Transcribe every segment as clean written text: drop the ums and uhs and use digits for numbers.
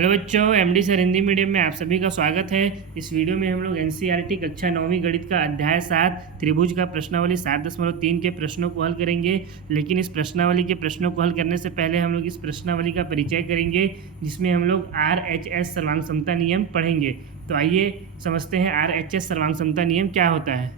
Hello बच्चों, MD sir Hindi medium में आप सभी का स्वागत है। इस वीडियो में हम लोग एनसीईआरटी कक्षा 9वीं गणित का अध्याय 7 त्रिभुज का प्रश्नावली 7.3 के प्रश्नों को हल करेंगे। लेकिन इस प्रश्नावली के प्रश्नों को हल करने से पहले हम लोग इस प्रश्नावली का परिचय करेंगे, जिसमें हम लोग RHS सर्वांग समता नियम पढ़ेंगे। तो आइए समझते हैं RHS सर्वांग समता नियम क्या होता है।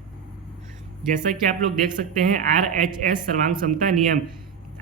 जैसा कि आप लोग देख सकते हैं, RHS सर्वांग समता नियम,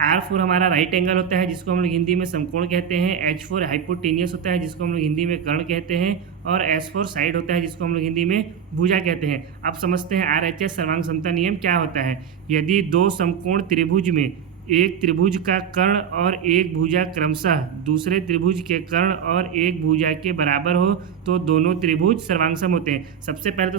R4 हमारा राइट एंगल होता है जिसको हम लोग हिंदी में समकोण कहते हैं, H4 हाइपोटेनियस होता है जिसको हम लोग हिंदी में कर्ण कहते हैं, और S4 साइड होता है जिसको हम लोग हिंदी में भुजा कहते हैं। अब समझते हैं RHS सर्वांग समता नियम क्या होता है। यदि दो समकोण त्रिभुज में एक त्रिभुज का कर्ण और एक भुजा क्रमशः दूसरे त्रिभुज के कर्ण और एक भुजा के बराबर हो तो दोनों त्रिभुज सर्वांगसम होते हैं। सबसे पहले तो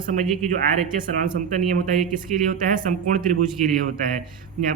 समझिए कि जो RHS सर्वांग समता नियम होता है ये किसके लिए होता है, समकोण त्रिभुज के लिए होता है।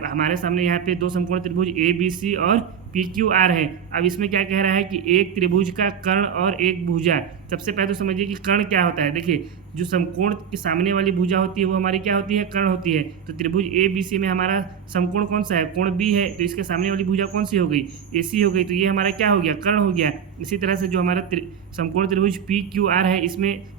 हमारे सामने यहाँ पे दो समकोण त्रिभुज ABC और PQR है। अब इसमें क्या कह रहा है कि एक त्रिभुज का कर्ण और एक भुजा। सबसे पहले तो समझिए कि कर्ण क्या होता है। देखिए, जो समकोण के सामने वाली भुजा होती है वो हमारी क्या होती है, कर्ण होती है। तो त्रिभुज ABC में हमारा समकोण कौन सा है, कोण B है, तो इसके सामने वाली भुजा कौन सी हो गई, AC हो गई। तो ये हमारा क्या हो गया, कर्ण हो गया। इसी तरह से जो हमारा समकोण त्रिभुज PQR है, इसमें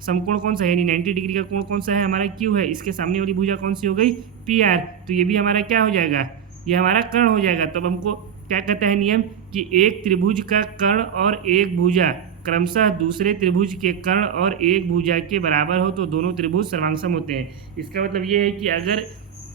समकोण कौन सा है, यानी 90 डिग्री का कोण कौन सा है, हमारा Q है। इसके सामने वाली भुजा कौन सी हो गई, PR। तो ये भी हमारा क्या हो जाएगा, ये हमारा कर्ण हो जाएगा। तब हमको क्या कहता है नियम कि एक त्रिभुज का कर्ण और एक भुजा क्रमशः दूसरे त्रिभुज के कर्ण और एक भुजा के बराबर हो तो दोनों त्रिभुज सर्वांगसम होते हैं। इसका मतलब ये है कि अगर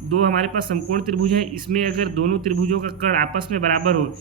दो हमारे पास समकोण त्रिभुज है, इसमें अगर दोनों त्रिभुजों का कर्ण आपस में बराबर हो,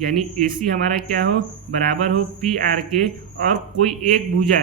यानी AC हमारा क्या हो, बराबर हो PR के, और कोई एक भुजा,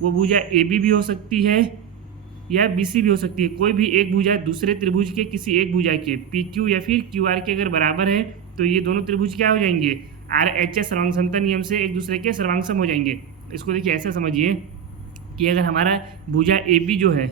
वो भुजा AB भी हो सकती है या BC भी हो सकती है। कोई भी एक भुजा दूसरे त्रिभुज के किसी एक भुजा के PQ या फिर QR के अगर बराबर है तो ये दोनों त्रिभुज क्या हो जाएंगे, RHS सर्वांग समता नियम से एक दूसरे के सर्वांगसम हो जाएंगे। इसको देखिए ऐसे समझिए कि अगर हमारा भुजा AB जो है,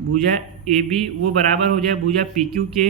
भुजा AB वो बराबर हो जाए भुजा PQ के,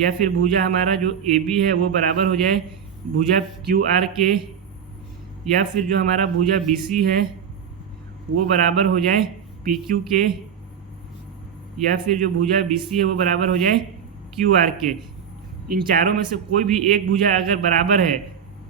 या फिर भुजा हमारा जो AB है वो बराबर हो जाए भुजा QR के, या फिर जो हमारा भुजा BC है वो बराबर हो जाए PQ के, या फिर जो भुजा BC है वो बराबर हो जाए QR के। इन चारों में से कोई भी एक भुजा अगर बराबर है,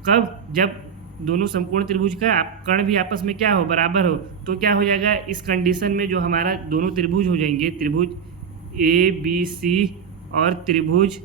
कब, जब दोनों समकोण त्रिभुज का कर्ण भी आपस में क्या हो, बराबर हो, तो क्या हो जाएगा, इस कंडीशन में जो हमारा दोनों त्रिभुज हो जाएंगे, त्रिभुज ABC और त्रिभुज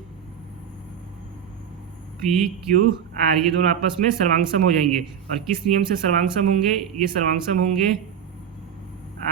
PQR, ये दोनों आपस में सर्वांगसम हो जाएंगे। और किस नियम से सर्वांगसम होंगे, ये सर्वांगसम होंगे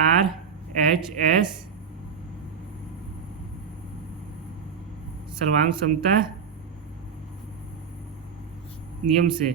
RHS सर्वांग समता नियम से।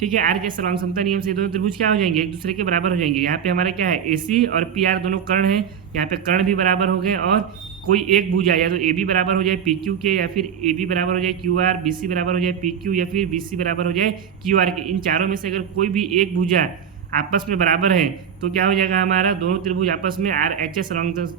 ठीक है, RHS सर्वांग समता नियम से दोनों त्रिभुज क्या हो जाएंगे, एक दूसरे के बराबर हो जाएंगे। यहाँ पे हमारा क्या है, AC और PR दोनों कर्ण हैं, यहाँ पे कर्ण भी बराबर हो गए, और कोई एक भुजा या तो AB बराबर हो जाए PQ के, या फिर AB बराबर हो जाए QR, BC बराबर हो जाए PQ, या फिर BC बराबर हो जाए QR के। इन चारों में से अगर कोई भी एक भुजा आपस में बराबर है तो क्या हो जाएगा, हमारा दोनों त्रिभुज आपस में RHS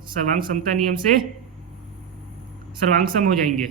सर्वांग समता नियम से सर्वांगसम हो जाएंगे।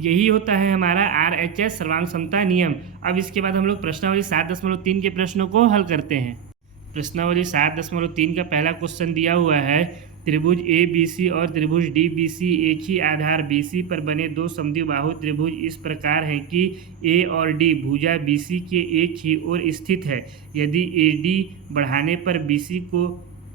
यही होता है हमारा RHS सर्वांग समता नियम। अब इसके बाद हम लोग प्रश्नावली 7.3 के प्रश्नों को हल करते हैं। प्रश्नावली 7.3 का पहला क्वेश्चन दिया हुआ है, त्रिभुज ABC और त्रिभुज DBC एक ही आधार BC पर बने दो समद्विबाहु त्रिभुज इस प्रकार हैं कि A और D भुजा BC के एक ही ओर स्थित है। यदि AD बढ़ाने पर BC को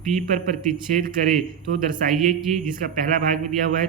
P पर प्रतिच्छेद करे तो दर्शाइए कि, जिसका पहला भाग में दिया हुआ है,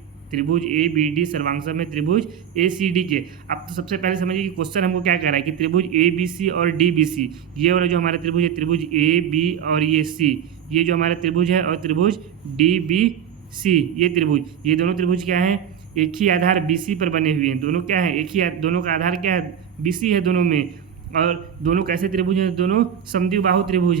त्रिभुज ABD सर्वांगसम है त्रिभुज ACD के। अब तो सबसे पहले समझिए कि क्वेश्चन हमको क्या कह रहा है कि त्रिभुज ABC और DBC, ये वाला जो हमारा त्रिभुज है, त्रिभुज AB और ये C, ये जो हमारा त्रिभुज है, और त्रिभुज DBC, ये त्रिभुज, ये दोनों त्रिभुज क्या है, एक ही आधार BC पर बने हुए हैं। दोनों क्या है, एक ही, दोनों का आधार क्या है, BC है दोनों में, और दोनों कैसे त्रिभुज हैं, दोनों समद्विबाहु त्रिभुज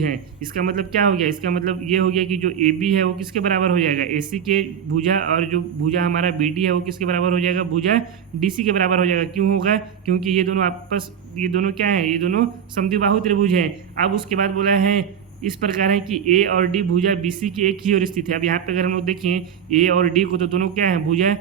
हैं। इसका मतलब क्या हो गया, इसका मतलब ये हो गया कि जो AB है वो किसके बराबर हो जाएगा, AC के भुजा, और जो भुजा हमारा BD है वो किसके बराबर हो जाएगा, भुजा DC के बराबर हो जाएगा। क्यों होगा, क्योंकि ये दोनों क्या है, ये दोनों समद्विबाहु त्रिभुज हैं। अब उसके बाद बोला है इस प्रकार है कि A और D भुजा BC की एक ही ओर स्थित है। अब यहाँ पे अगर हम लोग देखें A और D को, तो दोनों क्या है, भुजा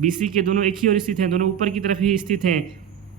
BC के दोनों एक ही ओर स्थित हैं, दोनों ऊपर की तरफ ही स्थित हैं।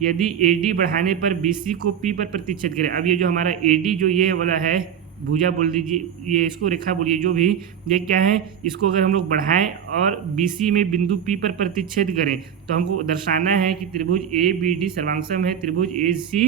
यदि AD बढ़ाने पर BC को P पर प्रतिच्छेद करे, अब ये जो हमारा AD जो ये वाला है, भुजा बोल दीजिए, ये इसको रेखा बोलिए, जो भी, ये क्या है, इसको अगर हम लोग बढ़ाएं और BC में बिंदु P पर प्रतिच्छेद करें तो हमको दर्शाना है कि त्रिभुज ABD सर्वांगसम है त्रिभुज AC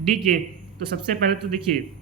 डी के। तो सबसे पहले तो देखिए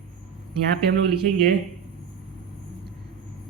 यहाँ पे हम लोग लिखेंगे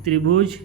त्रिभुज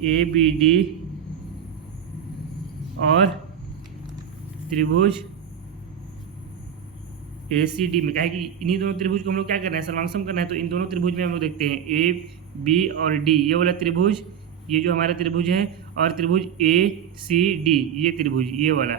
ए बी डी और त्रिभुज ए सी डी में क्या है कि इन्हीं दोनों त्रिभुज को हम लोग क्या करना है, सर्वांगसम करना है। तो इन दोनों त्रिभुज में हम लोग देखते हैं ए बी और डी, ये वाला त्रिभुज, ये जो हमारा त्रिभुज है, और त्रिभुज ए सी डी, ये त्रिभुज, ये वाला,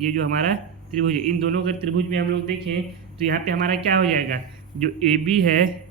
ये जो हमारा त्रिभुज है, इन दोनों के त्रिभुज में हम लोग देखें तो यहाँ पे हमारा क्या हो जाएगा, जो ए बी है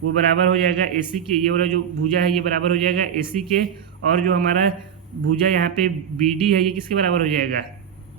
वो बराबर हो जाएगा ए सी के, ये वाला जो भुजा है ये बराबर हो जाएगा ए सी के, और जो हमारा भुजा यहाँ पे बी डी है ये किसके बराबर हो जाएगा,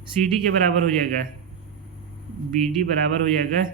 सी डी के बराबर हो जाएगा, बी डी बराबर हो जाएगा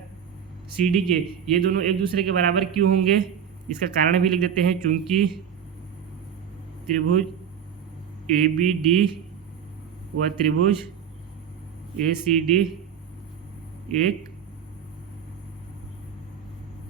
सी डी के। ये दोनों एक दूसरे के बराबर क्यों होंगे, इसका कारण भी लिख देते हैं, चूंकि त्रिभुज ए बी डी व त्रिभुज ए सी डी एक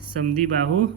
समद्विबाहु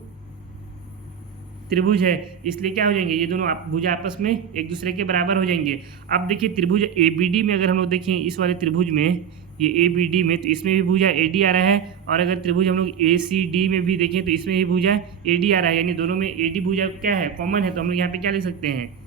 त्रिभुज है, इसलिए क्या हो जाएंगे, ये दोनों भुजा आपस में एक दूसरे के बराबर हो जाएंगे। अब देखिए त्रिभुज ए बी डी में अगर हम लोग देखें, इस वाले त्रिभुज में, ये ए बी डी में, तो इसमें भी भुजा ए डी आ रहा है, और अगर त्रिभुज हम लोग ए सी डी में भी देखें तो इसमें भी भुजा ए डी आ रहा है, यानी दोनों में ए डी भुजा क्या है, कॉमन है। तो हम लोग यहाँ पे क्या लिख सकते हैं,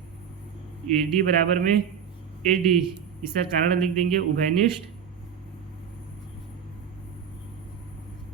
ए डी बराबर में ए डी, इसका कारण लिख देंगे उभयनिष्ठ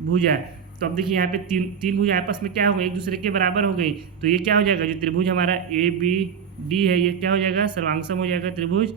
भुजा। तो अब देखिए यहाँ पे तीन भुजा आपस में क्या हो गई, एक दूसरे के बराबर हो गई, तो ये क्या हो जाएगा, जो त्रिभुज हमारा ए बी डी है ये क्या हो जाएगा, सर्वांगसम हो जाएगा त्रिभुज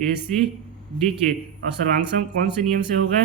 ए सी डी के। और सर्वांगसम कौन से नियम से होगा,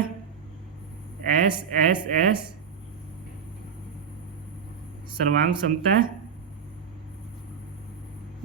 एस एस एस सर्वांग समता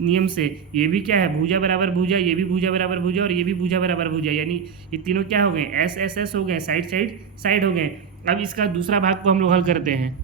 नियम से। ये भी क्या है, भुजा बराबर भुजा, ये भी भुजा बराबर भुजा, और ये भी भुजा बराबर भुजा, यानी ये तीनों क्या हो गए, एस एस एस हो गए, साइड साइड साइड हो गए। अब इसका दूसरा भाग को हम लोग हल करते हैं।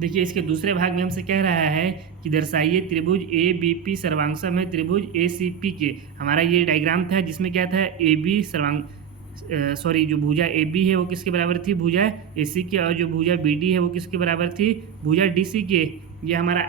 देखिए इसके दूसरे भाग में हमसे कह रहा है कि दर्शाइए त्रिभुज ए बी पी सर्वांगसम है त्रिभुज ए सी पी के। हमारा ये डायग्राम था जिसमें क्या था, ए बी जो भुजा ए बी है वो किसके बराबर थी, भुजा ए सी के, और जो भुजा बी डी है वो किसके बराबर थी, भुजा डी सी के। ये हमारा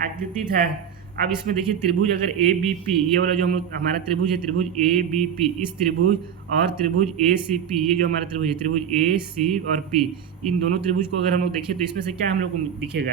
आकृति था। अब इसमें देखिए त्रिभुज अगर ए बी पी, ये वाला जो हम लोग हमारा त्रिभुज है त्रिभुज ए बी पी, इस त्रिभुज और त्रिभुज ए सी पी, ये जो हमारा त्रिभुज है त्रिभुज ए सी और पी, इन दोनों त्रिभुज को अगर हम लोग देखें तो इसमें से क्या हम लोग को दिखेगा,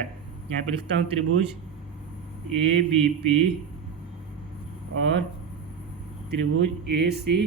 यहाँ पे लिखता हूँ त्रिभुज ए बी पी और त्रिभुज ए सी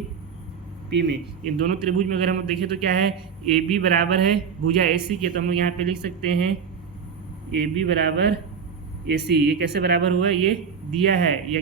पी में, इन दोनों त्रिभुज में अगर हम लोग देखें तो क्या है, ए बी बराबर है भुजा ए सी के, तो हम लोग यहाँ पे लिख सकते हैं ए बी बराबर ए सी। ये कैसे बराबर हुआ, ये दिया है, या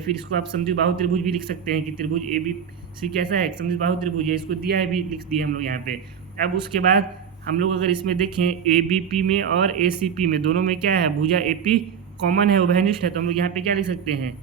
फिर इसको आप समद्विबाहु त्रिभुज भी लिख सकते हैं कि त्रिभुज ए बी सी कैसा है, समद्विबाहु त्रिभुज है, इसको दिया है भी लिख दिए हम लोग यहाँ पे। अब उसके बाद हम लोग अगर इसमें देखें ए बी पी में और ए सी पी में, दोनों में क्या है, भुजा ए पी कॉमन है, उभयनिष्ठ है, तो हम लोग यहाँ पे क्या लिख सकते हैं,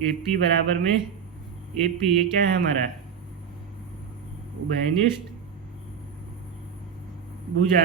ए पी बराबर में ए पी, ये क्या है हमारा उभयनिष्ठ भुजा।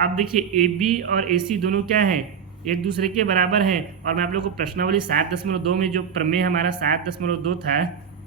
अब देखिए ए बी और ए सी दोनों क्या है, एक दूसरे के बराबर हैं। और मैं आप लोग को प्रश्नावली 7.2 में जो प्रमेय हमारा 7.2 था,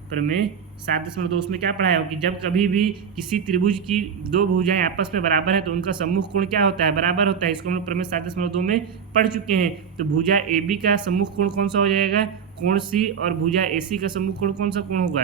प्रमेय 7.2, उसमें क्या पढ़ाया हो कि जब कभी भी किसी त्रिभुज की दो भुजाएं आपस में बराबर है तो उनका सम्मुख कोण क्या होता है, बराबर होता है। इसको हम लोग प्रमेय 7.2 में पढ़ चुके हैं। तो भुजा ए बी का सम्मुख कोण कौन सा हो जाएगा, कोण सी, और भुजा ए सी का सम्मुख कोण कौन सा कोण होगा,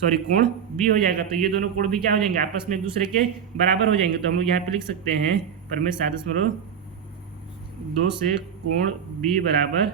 कोण बी हो जाएगा। तो ये दोनों कोण भी क्या हो जाएंगे, आपस में एक दूसरे के बराबर हो जाएंगे। तो हम लोग यहाँ पे लिख सकते हैं प्रमेय 7.2 से कोण बी बराबर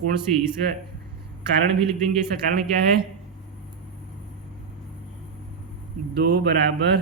कोण सी। इसका कारण भी लिख देंगे। इसका कारण क्या है, दो बराबर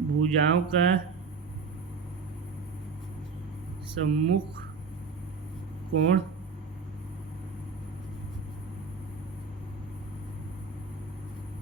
भुजाओं का सम्मुख कोण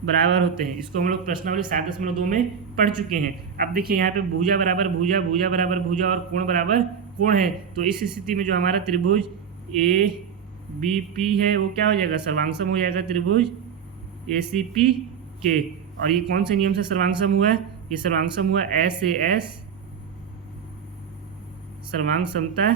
बराबर होते हैं। इसको हम लोग प्रश्नावली 7.2 में पढ़ चुके हैं। अब देखिए यहाँ पे भुजा बराबर भुजा, भुजा बराबर भुजा और कोण बराबर कोण है। तो इस स्थिति में जो हमारा त्रिभुज ए बी पी है वो क्या हो जाएगा, सर्वांगसम हो जाएगा त्रिभुज ए सी पी के। और ये कौन से नियम से सर्वांगसम हुआ है, ये सर्वांगसम हुआ एस ए एस सर्वांग समता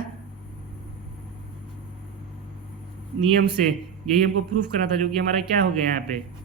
नियम से। यही हमको प्रूफ करना था, जो कि हमारा क्या हो गया, यहाँ पे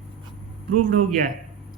प्रूव्ड हो गया।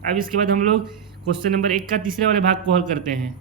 अब इसके बाद हम लोग क्वेश्चन नंबर 1 का तीसरे वाले भाग को हल करते हैं।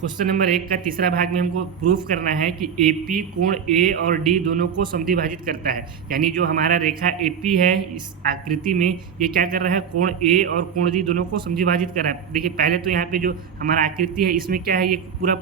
क्वेश्चन नंबर 1 का तीसरा भाग में हमको प्रूफ करना है कि AP कोण A और D दोनों को समद्विभाजित करता है। यानी जो हमारा रेखा AP है इस आकृति में ये क्या कर रहा है, कोण A और कोण D दोनों को समद्विभाजित कर रहा है। देखिए पहले तो यहाँ पे जो हमारा आकृति है इसमें क्या है, ये पूरा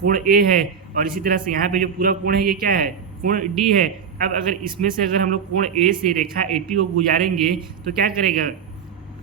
कोण A है और इसी तरह से यहाँ पे जो पूरा कोण है ये क्या है, कोण D है। अब अगर इसमें से अगर हम लोग कोण A से रेखा AP को गुजारेंगे तो क्या करेगा,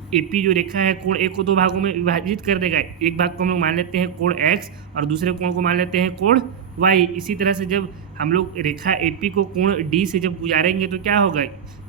AP जो रेखा है कोण A को दो भागों में विभाजित कर देगा। एक भाग को हम लोग मान लेते हैं कोण X और दूसरे कोण को मान लेते हैं कोण Y। इसी तरह से जब हम लोग रेखा AP को कोण D से जब गुजारेंगे तो क्या होगा,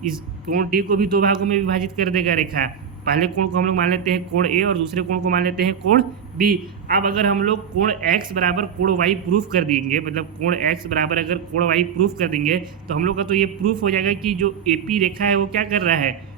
इस कोण D को भी दो भागों में विभाजित कर देगा रेखा। पहले कोण को हम लोग मान लेते हैं कोण A और दूसरे कोण को मान लेते हैं कोण B। अब अगर हम लोग कोण X बराबर कोण Y प्रूफ कर देंगे, मतलब कोण X बराबर अगर कोण Y प्रूफ कर देंगे तो हम लोग का तो ये प्रूफ हो जाएगा कि जो AP रेखा है वो क्या कर रहा है,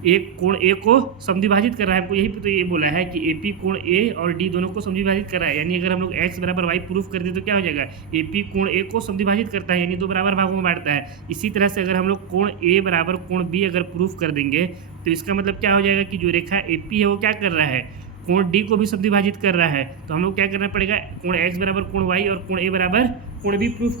एक कोण A को समद्विभाजित कर रहा है। हमको यही पे तो ये बोला है कि AP कोण A और D दोनों को समद्विभाजित कर रहा है। यानी अगर हम लोग X बराबर Y प्रूफ कर दे तो क्या हो जाएगा, AP कोण A को समद्विभाजित करता है यानी दो बराबर भागों में बांटता है। इसी तरह से अगर हम लोग कोण A बराबर कोण B अगर प्रूफ कर देंगे तो इसका मतलब क्या हो जाएगा कि जो रेखा AP है वो क्या कर रहा है, कोण D को भी समद्विभाजित कर रहा है। तो हम लोग क्या करना पड़ेगा, कोण X बराबर कोण Y और कोण A बराबर कोण B प्रूफ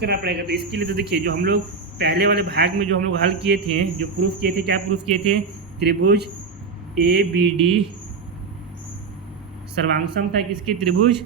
करना पड़ेगा। तो इसके लिए तो देखिए जो हम लोग पहले वाले भाग में जो हम लोग हल किए थे, जो प्रूफ किए थे, क्या प्रूफ किए थे, त्रिभुज ABD सर्वांगसम था किसके, त्रिभुज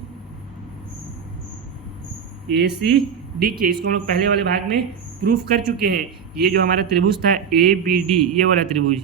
ACD के। इसको हम लोग पहले वाले भाग में प्रूफ कर चुके हैं। ये जो हमारा त्रिभुज था ABD, ये वाला त्रिभुज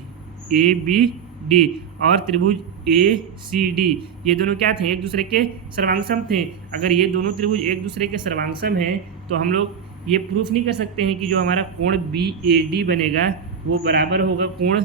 ABD और त्रिभुज ACD, ये दोनों क्या थे, एक दूसरे के सर्वांगसम थे। अगर ये दोनों त्रिभुज एक दूसरे के सर्वांगसम हैं तो हम लोग ये प्रूफ नहीं कर सकते हैं कि जो हमारा कोण BAD बनेगा वो बराबर होगा कोण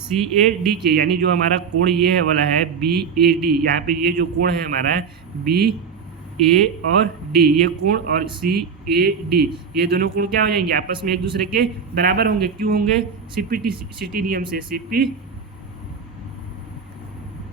CAD के। यानी जो हमारा कोण ये है वाला है BAD, यहाँ पे ये जो कोण है हमारा BA और D, ये कोण और CAD, ये दोनों कोण क्या हो जाएंगे, आपस में एक दूसरे के बराबर होंगे। क्यों होंगे, CPT नियम से,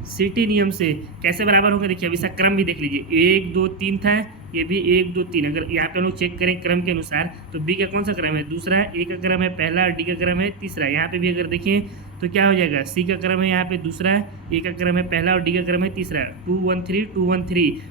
CPT नियम से कैसे बराबर होंगे, देखिए अब इसका क्रम भी देख लीजिए, 1 2 3 था, ये भी 1 2 3। अगर यहाँ पे हम लोग चेक करें क्रम के अनुसार तो B का कौन सा क्रम है, दूसरा, A का क्रम है पहला और D का क्रम है तीसरा। यहाँ पे भी अगर देखें तो क्या हो जाएगा, C का क्रम है यहाँ पे दूसरा, A का क्रम है पहला और D का क्रम है तीसरा। 2 1 3 2 1 3।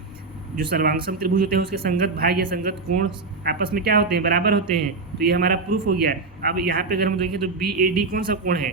जो सर्वांगसम त्रिभुज होते हैं उसके संगत भाग या संगत कोण आपस में क्या होते हैं, बराबर होते हैं। तो ये हमारा प्रूफ हो गया। अब यहाँ पे अगर हम देखें तो BAD कौन सा कोण है,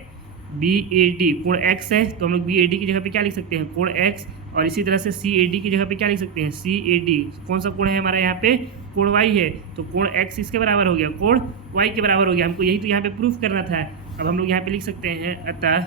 BAD कोण X है, तो हम लोग BAD की जगह पे क्या लिख सकते हैं, कोण X। और इसी तरह से CAD की जगह पे क्या लिख सकते हैं, CAD कौन सा कोण है हमारा यहाँ पे, कोण Y है। तो कोण X इसके बराबर हो गया, कोण Y के बराबर हो गया। हमको यही तो यहाँ पे प्रूफ करना था। अब हम लोग यहाँ पे लिख सकते हैं, अतः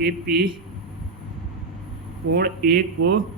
AP कोण A को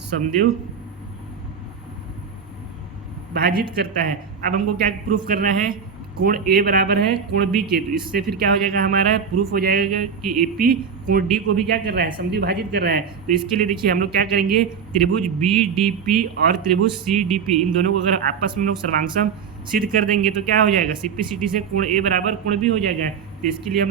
समद्विभाजित करता है। अब हमको क्या प्रूफ करना है, कोण A बराबर है कोण B के। तो इससे फिर क्या हो जाएगा, हमारा प्रूफ हो जाएगा कि AP कोण D को भी क्या कर रहा है, समद्विभाजित कर रहा है। तो इसके लिए देखिए हम लोग क्या करेंगे, त्रिभुज BDP और त्रिभुज CDP, इन दोनों को अगर आपस में हम लोग सर्वांगसम सिद्ध कर देंगे तो क्या हो जाएगा, CPCD से कोण A बराबर कोण B हो जाएगा। तो इसके लिए हम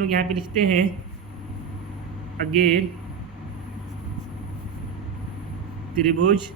लोग यहाँ पे लिखते हैं, अगेन त्रिभुज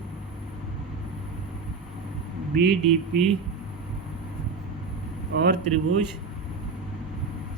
BDP और त्रिभुज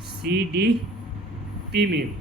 CDP में,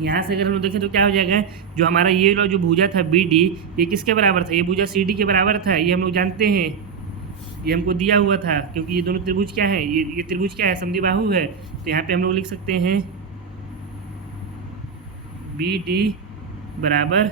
यहाँ से अगर हम लोग देखें तो क्या हो जाएगा, जो हमारा ये लो जो भुजा था BD, ये किसके बराबर था, ये भुजा CD के बराबर था। ये हम लोग जानते हैं, ये हमको दिया हुआ था, क्योंकि ये दोनों त्रिभुज क्या है, ये त्रिभुज क्या है, समद्विबाहु है। तो यहाँ पे हम लोग लिख सकते हैं BD बराबर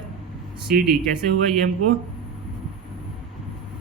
CD। कैसे हुआ, ये हमको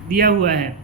दिया हुआ है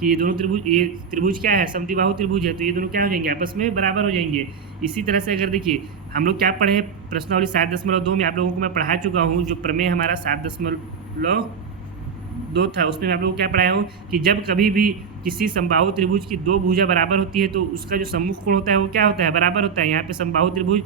कि ये दोनों त्रिभुज, ये त्रिभुज क्या है, समद्विबाहु त्रिभुज है। तो ये दोनों क्या हो जाएंगे, आपस में बराबर हो जाएंगे। इसी तरह से अगर देखिए हम लोग क्या पढ़े हैं, प्रश्नावली 7.2 में आप लोगों को मैं पढ़ा चुका हूँ। जो प्रमेय हमारा 7.2 था उसमें मैं आप लोगों को क्या पढ़ाया हूँ कि जब कभी भी किसी समबाहु त्रिभुज की दो भुजा बराबर होती है तो उसका जो सम्मुख कोण होता है वो क्या होता है, बराबर होता है। यहाँ पे समबाहु त्रिभुज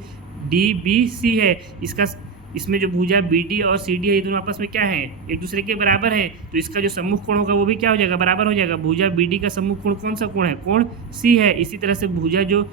DBC है, इसमें जो भुजा BD और CD है ये दोनों आपस में क्या है, एक दूसरे के बराबर है। तो इसका जो सम्मुख कोण होगा वो भी क्या हो जाएगा, बराबर हो जाएगा। भुजा BD का सम्मुख कोण कौन सा कोण है, कोण C है। इसी तरह से भुजा जो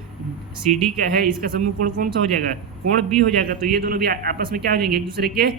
CD का है इसका सम्मुख कोण कौन सा हो जाएगा, कोण B हो जाएगा। तो ये दोनों भी आपस में क्या हो जाएंगे, एक दूसरे के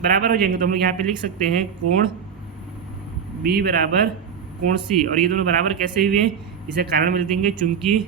बराबर हो जाएंगे। तो हम लोग यहाँ पे लिख सकते हैं कोण B बराबर कोण C। और ये दोनों बराबर कैसे हुए, इसे कारण मिल देंगे, चूंकि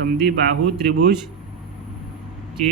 समद्विबाहु त्रिभुज के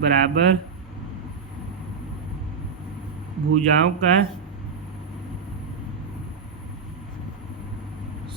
बराबर भुजाओं का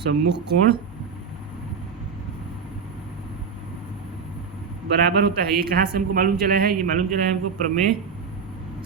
सम्मुख कोण बराबर होता है। ये कहाँ से हमको मालूम चला है? ये मालूम चला है हमको प्रमेय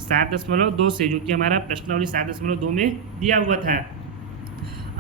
7.2 से, जो कि हमारा प्रश्नावली 7.2 में दिया हुआ था।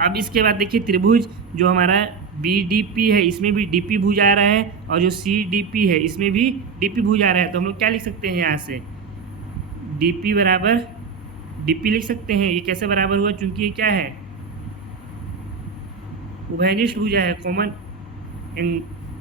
अब इसके बाद देखिए त्रिभुज जो हमारा BDP है इसमें भी DP भुज आ रहा है, और जो CDP है इसमें भी DP भुज आ रहा है। तो हम लोग क्या लिख सकते हैं यहाँ से? DP बराबर DP लिख सकते हैं। ये कैसे बराबर हुआ? चूंकि ये क्या है? उभयनिष्ठ भुजा है, कॉमन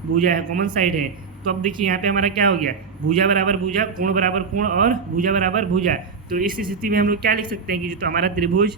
भुजा है, कॉमन साइड है। तो अब देखिए यहाँ पे हमारा क्या हो गया? भुजा बराबर भुजा, कोण बराबर कोण, और भुजा बराबर भुजा। तो इस स्थिति में हम लोग क्या लिख सकते हैं कि जो तो हमारा त्रिभुज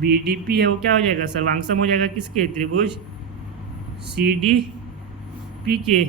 BDP है वो क्या हो जाएगा? सर्वांगसम हो जाएगा किसके? त्रिभुज CDP के।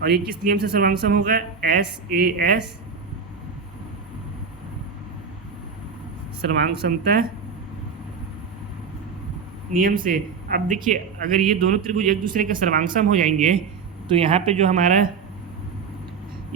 और ये किस नियम से सर्वांगसम होगा? SAS सर्वांगसमता नियम से। अब देखिए अगर ये दोनों त्रिभुज एक दूसरे के सर्वांगसम हो जाएंगे तो यहाँ पे जो हमारा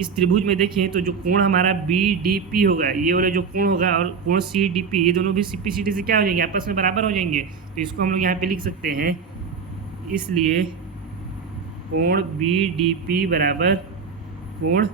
इस त्रिभुज में देखिए तो जो कोण हमारा BDP होगा, ये वाला जो कोण होगा, और कोण CDP, ये दोनों भी CPCD से क्या हो जाएंगे? आपस में बराबर हो जाएंगे। तो इसको हम लोग यहाँ पे लिख सकते हैं, इसलिए कोण BDP बराबर कोण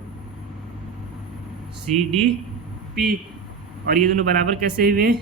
CDP। और ये दोनों बराबर कैसे हुए?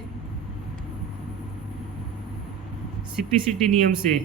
CPCD नियम से।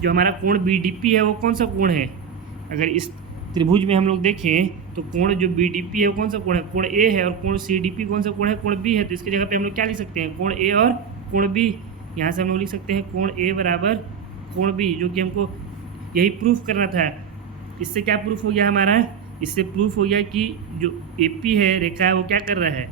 जो हमारा कोण BDP है वो कौन सा कोण है? अगर इस त्रिभुज में हम लोग देखें तो कोण जो BDP है वो कौन सा कोण है? कोण A है। और कोण CDP कौन सा कोण है? कोण B है। तो इसकी जगह पे हम लोग क्या लिख सकते हैं? कोण A और कोण B। यहाँ से हम लोग लिख सकते हैं कोण A बराबर कोण B, जो कि हमको यही प्रूफ करना था। इससे क्या प्रूफ हो गया हमारा? इससे प्रूफ हो गया कि जो AP है रेखा है वो क्या कर रहा है?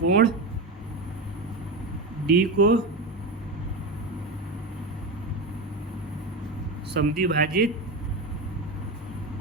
कोण D को समद्विभाजित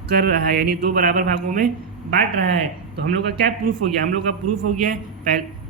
कर रहा है, यानी दो बराबर भागों में बांट रहा है। तो हम लोग का क्या प्रूफ हो गया? हम लोग का प्रूफ हो गया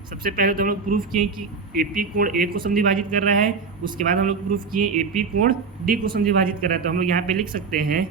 सबसे पहले तो हम लोग प्रूफ किए कि AP कोण A को समद्विभाजित कर रहा है। उसके बाद हम लोग प्रूफ किए AP कोण D को समद्विभाजित कर रहा है। तो हम लोग यहाँ पे लिख सकते हैं,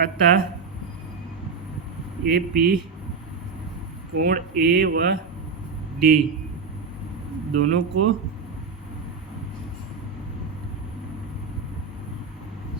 अतः AP कोण A व D दोनों को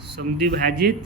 समद्विभाजित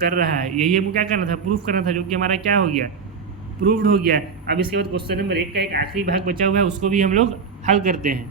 कर रहा है। यही हमको क्या करना था? प्रूफ करना था, जो कि हमारा क्या हो गया? प्रूव्ड हो गया। अब इसके बाद क्वेश्चन नंबर 1 का एक आखिरी भाग बचा हुआ है, उसको भी हम लोग हल करते हैं।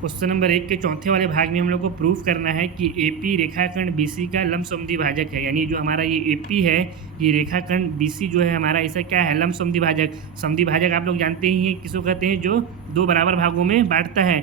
क्वेश्चन नंबर 1 के चौथे वाले भाग में हम लोग को प्रूफ करना है कि AP रेखाखंड BC का लंब समद्विभाजक है। यानी जो हमारा ये AP है, ये रेखाखंड BC जो है हमारा, ऐसा क्या है? लंब समद्विभाजक। समद्विभाजक आप लोग जानते ही हैं किसको कहते हैं? जो दो बराबर भागों में बांटता है।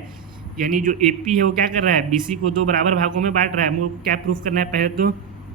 यानी जो AP है वो क्या कर रहा है? BC को दो बराबर भागों में बांट रहा है। हमको क्या प्रूफ करना है? पहले तो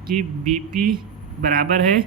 कि BP बराबर है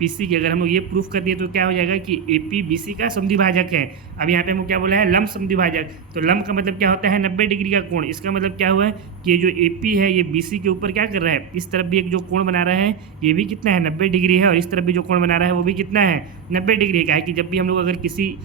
PC के। अगर हम लोग ये प्रूफ कर दिए तो क्या हो जाएगा कि AP BC का समद्विभाजक है। अब यहाँ पे हमको क्या बोला है? लंब समद्विभाजक। तो लंब का मतलब क्या होता है? 90 डिग्री का कोण। इसका मतलब क्या हुआ है कि ये जो AP है ये BC के ऊपर क्या कर रहा है? इस तरफ भी एक जो कोण बना रहा है ये भी कितना है? 90 डिग्री है। और इस तरफ भी जो कोण बना रहा है वो भी कितना है? 90 डिग्री का है। कि जब भी हम लोग अगर किसी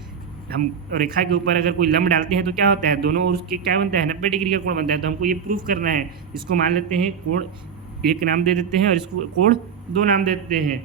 हम रेखा के ऊपर अगर कोई लंब डालते हैं तो क्या होता है? दोनों और उसके क्या बनता है? 90 डिग्री का कोण बनता है। तो हमको ये प्रूफ करना है। इसको मान लेते हैं कोण 1 नाम दे देते हैं और इसको कोण 2 नाम देते हैं।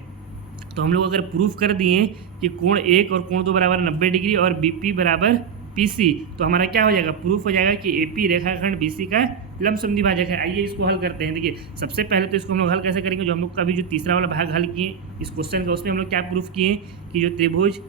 तो हम लोग अगर प्रूफ कर दिए कि कोण 1 और कोण 2 बराबर 90 डिग्री और BP बराबर PC, तो हमारा क्या हो जाएगा? प्रूफ हो जाएगा कि AP रेखाखंड BC का लंब समद्विभाजक है। आइए इसको हल करते हैं। देखिए सबसे पहले तो इसको हम लोग हल कैसे करेंगे? जो हम लोग का भी जो तीसरा वाला भाग हल किए इस क्वेश्चन का, उसमें हम लोग क्या प्रूफ किए कि जो त्रिभुज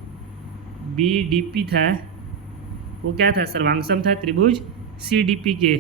BDP था वो क्या था? सर्वांगसम था त्रिभुज CDP के।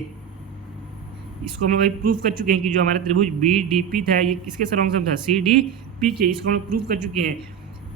इसको हम लोग प्रूफ कर चुके हैं कि जो हमारा त्रिभुज BDP था ये किसके सर्वांगसम था? CDP के। इसको हम लोग प्रूफ कर चुके हैं।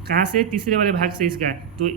कहाँ से? तीसरे वाले भाग से इसका। तो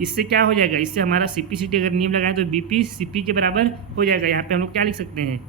इससे क्या हो जाएगा? इससे हमारा CPCD अगर नियम लगाएं तो BP CP के बराबर हो जाएगा। यहाँ पे हम लोग क्या लिख सकते हैं?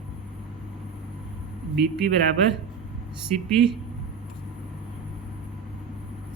BP बराबर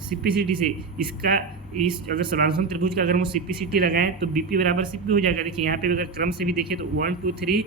CPCD से इसका इस अगर सर्वांगसम त्रिभुज का अगर हम CPCD लगाएं तो BP बराबर CP हो जाएगा। देखिए यहाँ पे अगर क्रम से भी देखें तो 1 2 3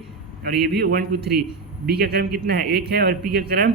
और ये भी 1 2 3। B का क्रम कितना है? 1 है। और P का क्रम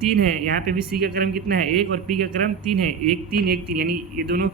3 है। यहाँ पे भी C का क्रम कितना है? 1 और P का क्रम 3 है। 1 3 1 3, यानी ये दोनों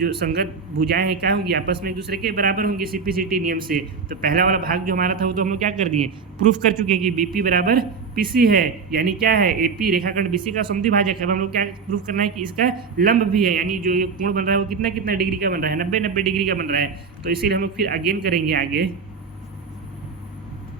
जो संगत भुजाएं हैं क्या होंगी, आपस में एक दूसरे के बराबर होंगी CPCT नियम से। तो पहला वाला भाग जो हमारा था वो तो हम लोग क्या कर दिए, प्रूफ कर चुके हैं कि BP बराबर PC है, यानी क्या है, AP रेखाखंड BC का समद्वि भाजक है। अब हम लोग क्या प्रूफ करना है कि इसका लंब भी है, यानी जो ये कोण बन रहा है वो कितना कितना डिग्री का बन रहा है, 90 डिग्री का बन रहा है। तो इसीलिए हम लोग फिर अगेन करेंगे आगे,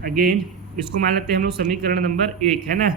अगेन इसको मान लेते हैं हम लोग समीकरण नंबर 1 है ना।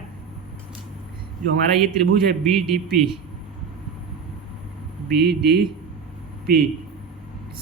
जो हमारा ये त्रिभुज है BDP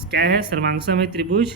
क्या है, सर्वांगसम है त्रिभुज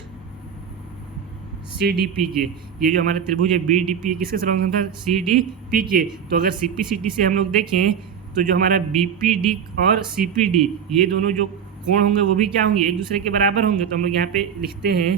CDP के। ये जो हमारा त्रिभुज है BDP किसके सर्वांगसम था, CDP के। तो अगर CPCT से हम लोग देखें तो जो हमारा BPD और CPD ये दोनों जो कोण होंगे वो भी क्या होंगे, एक दूसरे के बराबर होंगे। तो हम लोग यहाँ पे लिखते हैं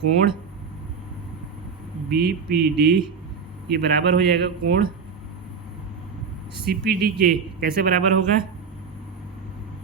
कोण BPD ये बराबर हो जाएगा कोण CPD के। कैसे बराबर होगा,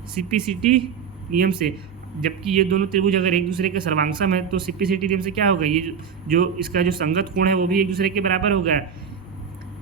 CPCT नियम से। जबकि ये दोनों त्रिभुज अगर एक दूसरे के सर्वांगसम है तो CPCT नियम से क्या होगा, ये जो इसका जो संगत कोण है वो भी एक दूसरे के बराबर होगा।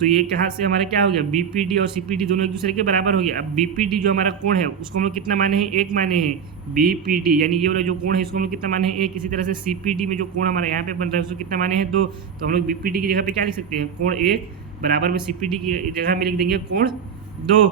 तो ये कहाँ से हमारा क्या हो गया, BPD और CPD दोनों एक दूसरे के बराबर हो गया। अब BPD जो हमारा कोण है उसको हम लोग कितना माने हैं, 1 माने हैं। BPD यानी ये वाला जो कोण है इसको हम लोग कितना माने हैं, 1। इसी तरह से CPD में जो कोण हमारा यहाँ पे बन रहा है उसको कितना माने हैं, 2। तो हम लोग BPD की जगह पे क्या लिख सकते हैं, कोण 1 बराबर में CPD की जगह में लिख देंगे कोण 2।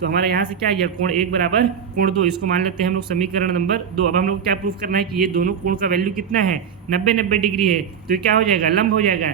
तो हमारा यहाँ से क्या गया, कोण 1 बराबर कोण 2। इसको मान लेते हैं हम लोग समीकरण नंबर 2। अब हम लोग क्या प्रूफ करना है कि ये दोनों कोण का वैल्यू कितना है, 90 डिग्री है। तो ये क्या हो जाएगा, लंब हो जाएगा।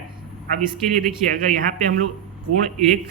अब इसके लिए देखिए, अगर यहाँ पे हम लोग कोण 1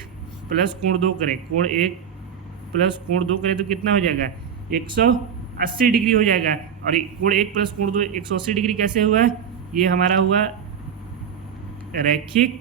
प्लस कोण 2 करें, कोण 1 प्लस कोण 2 करें तो कितना हो जाएगा, 180 डिग्री हो जाएगा। और कोण 1 प्लस कोण 2 180 डिग्री कैसे हुआ, ये हमारा हुआ रैखिक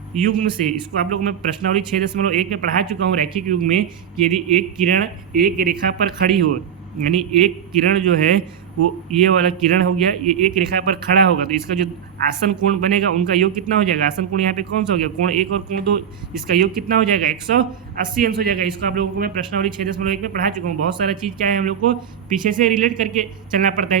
युग्म से। इसको आप लोग मैं प्रश्नावली 6.1 में पढ़ा चुका हूँ रैखिक युग्म में कि यदि एक किरण एक रेखा पर खड़ी हो, यानी एक किरण जो है वो ये वाला किरण हो गया, ये एक रेखा पर खड़ा होगा तो इसका जो आसन कोण बनेगा उनका योग कितना हो जाएगा, आसन कोण यहाँ पे कौन सा हो गया, कोण 1 और कोण 2, इसका योग कितना हो जाएगा, 180 अंश हो जाएगा। इसको आप लोगों को मैं प्रश्नावली 6.1 में पढ़ा चुका हूँ। बहुत सारा चीज़ क्या है हम लोग को पीछे से रिलेट करके चलना पड़ता है,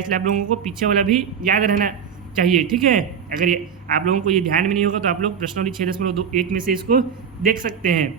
इसलिए आप लोगों को पीछे वाला भी याद रहना चाहिए, ठीक है। अगर ये आप लोगों को ये ध्यान में नहीं होगा तो आप लोग प्रश्नावली 6.1 में से इसको देख सकते हैं।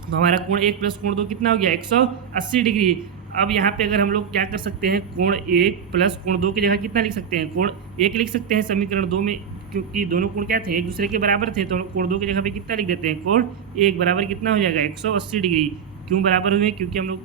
तो हमारा कोण 1 प्लस कोण 2 कितना हो गया, 180 डिग्री। अब यहाँ पे अगर हम लोग क्या कर सकते हैं, कोण 1 प्लस कोण 2 की जगह कितना लिख सकते हैं, कोण 1 लिख सकते हैं समीकरण 2 में, क्योंकि दोनों कोण क्या थे, एक दूसरे के बराबर थे। तो कोण 2 की जगह पे कितना लिख देते हैं, कोण 1 बराबर कितना हो जाएगा, 180 डिग्री। क्यों बराबर हुए, क्योंकि हम लोग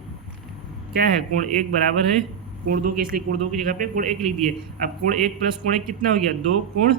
क्या है, कोण 1 बराबर है कोण 2 के, इसलिए कोण 2 की जगह पे कोण 1 लिख दिए। अब कोण 1 प्लस कोण 1 कितना हो गया, 2 कोण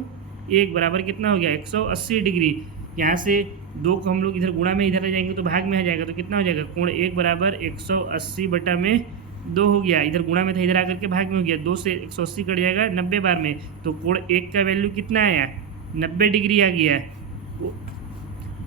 1 बराबर कितना हो गया, 180 डिग्री। यहाँ से 2 को हम लोग इधर गुणा में इधर ले जाएंगे तो भाग में आ जाएगा, तो कितना हो जाएगा, कोण 1 बराबर 180 बटा में 2 हो गया। इधर गुणा में था, इधर आकर के भाग में हो गया, 2 से 180 कट जाएगा 90 बार में। तो कोण 1 का वैल्यू कितना आया, 90 डिग्री आ गया।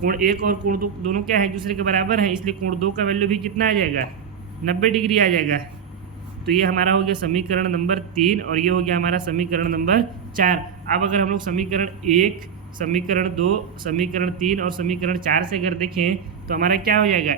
कोण 1 और कोण 2 दोनों क्या है, एक दूसरे के बराबर हैं, इसलिए कोण 2 का वैल्यू भी कितना आ जाएगा, 90 डिग्री आ जाएगा। तो ये हमारा हो गया समीकरण नंबर 3 और ये हो गया हमारा समीकरण नंबर 4। अब अगर हम लोग समीकरण 1, समीकरण 2, समीकरण 3 और समीकरण 4 से अगर देखें तो हमारा क्या हो जाएगा,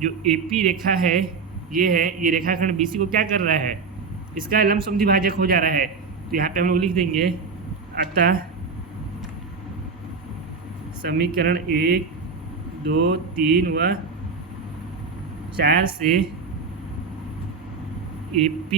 जो AP रेखा है ये है, ये रेखाखंड BC को क्या कर रहा है, इसका लंब समद्वि भाजक हो जा रहा है। तो यहाँ पे हम लोग लिख देंगे, अतः समीकरण 1, 2, 3 व 4 से AP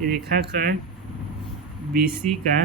रेखाखंड BC का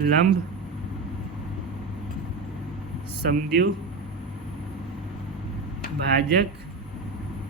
लंब समद्वि भाजक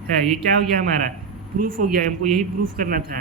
है। ये क्या हो गया, हमारा प्रूफ हो गया, हमको यही प्रूफ करना था,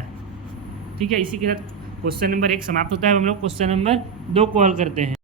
ठीक है। इसी के साथ क्वेश्चन नंबर 1 समाप्त होता है। हम लोग क्वेश्चन नंबर 2 को हल करते हैं।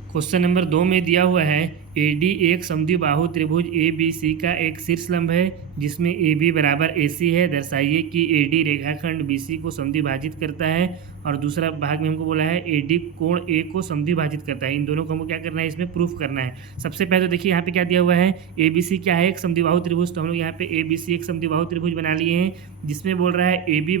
क्वेश्चन नंबर 2 में दिया हुआ है AD एक समद्विबाहु त्रिभुज ABC का एक शीर्षलंब है जिसमें AB बराबर AC है। दर्शाइए कि AD रेखाखंड BC को समद्विभाजित करता है। और दूसरा भाग में हमको बोला है AD कोण A को समद्विभाजित करता है। इन दोनों को हमको क्या करना है, इसमें प्रूफ करना है। सबसे पहले तो देखिए यहाँ पे क्या दिया हुआ है, ABC क्या है, एक समद्विबाहु त्रिभुज। तो हम लोग यहाँ पे ABC एक समद्विबाहु त्रिभुज बना लिए हैं जिसमें बोल रहा है AB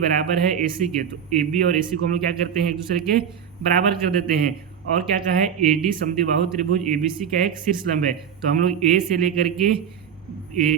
बराबर है AC के। तो AB और AC को हम लोग क्या करते हैं, एक दूसरे के बराबर कर देते हैं। और क्या कहा है, AD समद्विबाहु त्रिभुज ABC का एक शीर्षलंब है। तो हम लोग A से लेकर के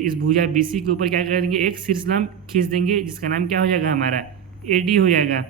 इस भुजा BC के ऊपर क्या करेंगे, एक शीर्षलंब खींच देंगे जिसका नाम क्या हो जाएगा, हमारा AD हो जाएगा।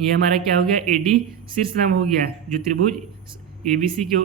ये हमारा क्या हो गया, AD शीर्षलंब हो गया जो त्रिभुज ABC के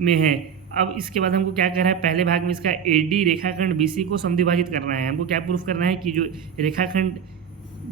में है। अब इसके बाद हमको क्या करना है, पहले भाग में इसका AD रेखाखंड BC को समद्विभाजित करना है। हमको क्या प्रूफ करना है कि जो रेखाखंड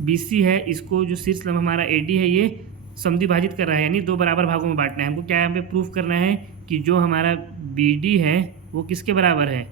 BC है इसको जो शीर्ष लंब हमारा AD है ये समद्विभाजित कर रहा है, यानी 2 बराबर भागों में बांटना है। हमको क्या यहाँ पे प्रूफ करना है कि जो हमारा BD है वो किसके बराबर है,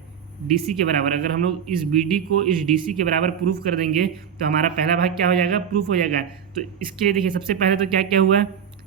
DC के बराबर। अगर हम लोग इस BD को इस DC के बराबर प्रूफ कर देंगे तो हमारा पहला भाग क्या हो जाएगा, प्रूफ हो जाएगा। तो इसके लिए देखिए सबसे पहले तो क्या क्या हुआ,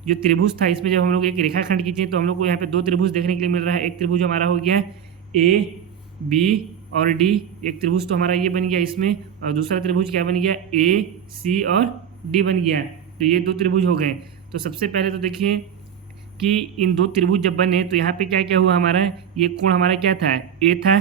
जो त्रिभुज था इसमें जब हम लोग एक रेखाखंड खींचे तो हम लोग को यहाँ पे 2 त्रिभुज देखने के लिए मिल रहा है। एक त्रिभुज हमारा हो गया AB और D, एक त्रिभुज तो हमारा ये बन गया इसमें, और दूसरा त्रिभुज क्या बन गया, AC और D बन गया। तो ये 2 त्रिभुज हो गए। तो सबसे पहले तो देखिए कि इन 2 त्रिभुज जब बने तो यहाँ पे क्या क्या हुआ, हमारा ये कोण हमारा क्या था, A था।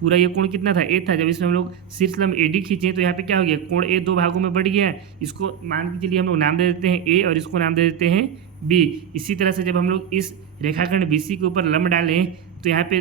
पूरा ये कोण कितना था, A था। जब इसमें हम लोग शीर्ष लंब AD खींचे तो यहाँ पे क्या हो गया, कोण A 2 भागों में बढ़ गया। इसको मान के चलिए हम लोग नाम दे देते हैं A और इसको नाम दे देते हैं B। इसी तरह से जब हम लोग इस रेखाखंड BC के ऊपर लंब डालें तो यहाँ पे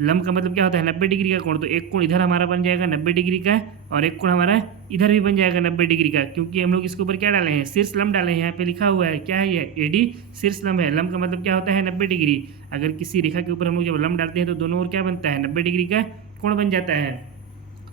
लंब का मतलब क्या होता है, 90 डिग्री का कोण। तो एक कोण इधर हमारा बन जाएगा 90 डिग्री का, और एक कोण हमारा इधर भी बन जाएगा 90 डिग्री का, क्योंकि हम लोग इसके ऊपर क्या डाले हैं, शीर्ष लंब डाले हैं। यहाँ पे लिखा हुआ है क्या है, ये AD शीर्ष लंब है। लंब का मतलब क्या होता है, 90 डिग्री। अगर किसी रेखा के ऊपर हम लोग जब लंब डालते हैं तो दोनों ओर क्या बनता है, 90 डिग्री का कोण बन जाता है।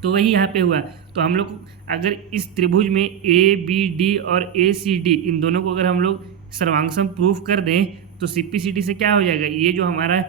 तो वही यहाँ पे हुआ। तो हम लोग अगर इस त्रिभुज में ABD और ACD इन दोनों को अगर हम लोग सर्वांगसम प्रूफ कर दें तो CPCD से क्या हो जाएगा, ये जो हमारा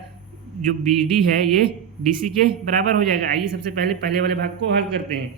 जो BD है ये DC के बराबर हो जाएगा। आइए सबसे पहले वाले भाग को हल करते हैं।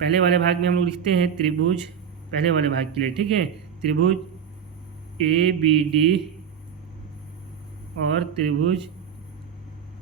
पहले वाले भाग में हम लोग लिखते हैं त्रिभुज, पहले वाले भाग के लिए, ठीक है, त्रिभुज ABD और त्रिभुज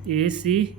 ACD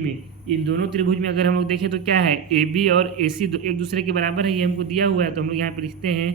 में, इन दोनों त्रिभुज में अगर हम लोग देखें तो क्या है, AB और AC एक दूसरे के बराबर है, ये हमको दिया हुआ है। तो हम लोग यहाँ पे लिखते हैं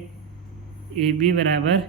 AB बराबर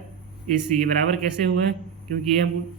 AC। ये बराबर कैसे हुआ है, क्योंकि ये हमको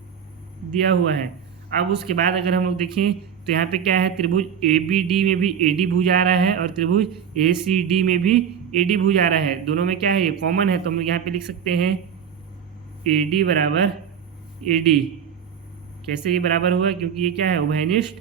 दिया हुआ है। अब उसके बाद अगर हम लोग देखें तो यहाँ पे क्या है, त्रिभुज ABD में भी AD भुज आ रहा है और त्रिभुज ACD में भी AD भुज आ रहा है। दोनों में क्या है, ये कॉमन है। तो हम लोग यहाँ पे लिख सकते हैं AD बराबर AD। कैसे ये बराबर हुआ, क्योंकि ये क्या है, उभयनिष्ठ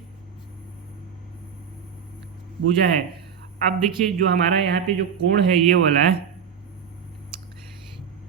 भुजा है। अब देखिए जो हमारा यहाँ पे जो कोण है ये वाला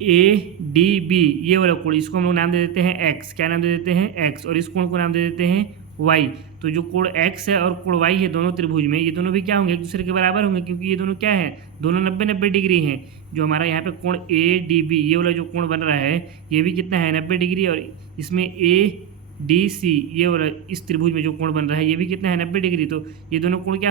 ADB, ये वाला कोण, इसको हम लोग नाम दे देते हैं X। क्या नाम दे देते हैं, X। और इस कोण को नाम दे देते हैं Y। तो जो कोण X है और कोण Y है दोनों त्रिभुज में, ये दोनों भी क्या होंगे, एक दूसरे के बराबर होंगे, क्योंकि ये दोनों क्या है, दोनों 90-90 डिग्री हैं। जो हमारा यहाँ पे कोण ADB ये वाला जो कोण बन रहा है ये भी कितना है, 90 डिग्री। और इसमें ADC ये वाला इस त्रिभुज में जो कोण बन रहा है ये भी कितना है, 90 डिग्री। तो ये दोनों कोण क्या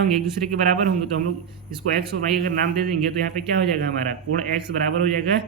होंगे, एक दूसरे के बराबर होंगे। तो हम लोग इसको X और Y अगर नाम दे देंगे तो यहाँ पे क्या हो जाएगा, हमारा कोण X बराबर हो जाएगा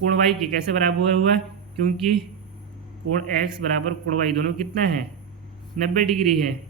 कोण Y के। कैसे बराबर हुआ, क्योंकि कोण X बराबर कोण Y दोनों कितना है, 90 डिग्री है,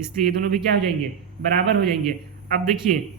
इसलिए ये दोनों भी क्या हो जाएंगे, बराबर हो जाएंगे। अब देखिए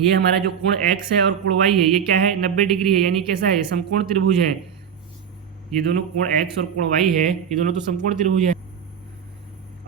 ये हमारा जो कोण X है और कोण Y है ये क्या है, 90 डिग्री है, यानी कैसा है, समकोण त्रिभुज है। ये दोनों कोण X और कोण Y है, ये दोनों तो समकोण त्रिभुज है।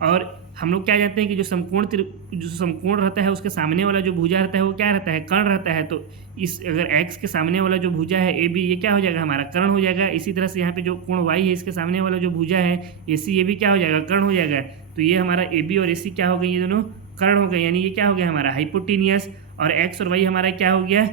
और हम लोग क्या जानते हैं कि जो समकोण रहता है उसके सामने वाला जो भुजा रहता है वो क्या रहता है, कर्ण रहता है। तो इस अगर X के सामने वाला जो भुजा है AB ये क्या हो जाएगा, हमारा कर्ण हो जाएगा। इसी तरह से यहाँ पे जो कोण Y है इसके सामने वाला जो भुजा है AC ये भी क्या हो जाएगा, कर्ण हो जाएगा। तो ये हमारा AB और AC क्या हो गए, ये दोनों कर्ण हो गए, यानी ये क्या हो गया हमारा हाइपोटेनियस। और X और Y हमारा क्या हो गया,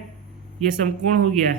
ये समकोण हो गया,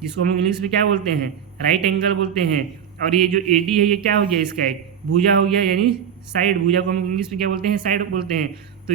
जिसको हम इंग्लिश में क्या बोलते हैं, राइट एंगल बोलते हैं। और ये जो AD है ये क्या हो गया, इसका एक भुजा हो गया, यानी साइड। भुजा को हम इंग्लिश में क्या बोलते हैं, साइड बोलते हैं। तो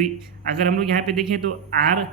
अगर हम लोग यहाँ पे देखें तो R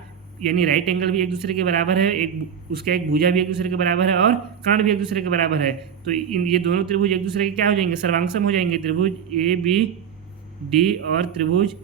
यानी राइट एंगल भी एक दूसरे के बराबर है, एक उसका एक भुजा भी एक दूसरे के बराबर है और कर्ण भी एक दूसरे के बराबर है। तो ये दोनों त्रिभुज एक दूसरे के क्या हो जाएंगे, सर्वांगसम हो जाएंगे। त्रिभुज ABD और त्रिभुज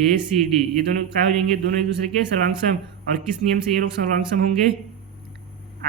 ACD ये दोनों क्या हो जाएंगे, दोनों एक दूसरे के सर्वांगसम। और किस नियम से ये लोग सर्वांगसम होंगे,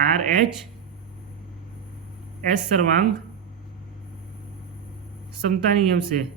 RHS सर्वांग समता नियम से।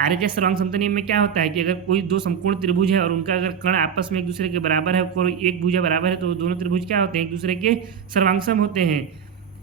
RHS सर्वांग समता नियम में क्या होता है कि अगर कोई दो समकोण त्रिभुज है और उनका अगर कर्ण आपस में एक दूसरे के बराबर है, कोई एक भुजा बराबर है, तो दोनों त्रिभुज क्या होते हैं, एक दूसरे के सर्वांगसम होते हैं।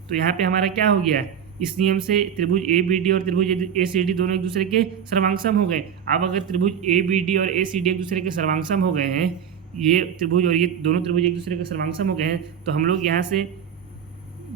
तो यहाँ पे हमारा क्या हो गया, इस नियम से त्रिभुज ABD और त्रिभुज ACD दोनों एक दूसरे के सर्वांगसम हो गए। अब अगर त्रिभुज ABD और ACD एक दूसरे के सर्वांगसम हो गए हैं, ये त्रिभुज और ये दोनों त्रिभुज एक दूसरे के सर्वांगसम हो गए हैं, तो हम लोग यहाँ से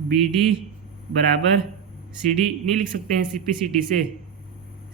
BD बराबर CD नहीं लिख सकते हैं CPCT से,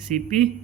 CPCT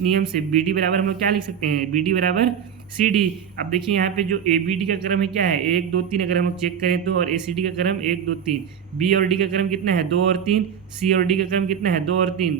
नियम से BD बराबर हम लोग क्या लिख सकते हैं, BD बराबर सी डी। अब देखिए यहाँ पे जो ए बी डी का क्रम है क्या है 1 2 3, अगर हम लोग चेक करें तो, और ए सी डी का क्रम 1 2 3, बी और डी का क्रम कितना है 2 और 3, सी और डी का क्रम कितना है 2 और 3।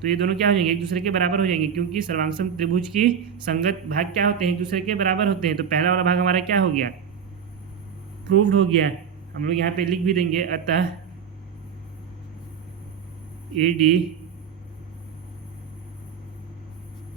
तो ये दोनों क्या हो जाएंगे एक दूसरे के बराबर हो जाएंगे, क्योंकि सर्वांगसम त्रिभुज की संगत भाग क्या होते हैं एक दूसरे के बराबर होते हैं। तो पहला वाला भाग हमारा क्या हो गया प्रूव्ड हो गया। हम लोग यहाँ पे लिख भी देंगे, अतः ए डी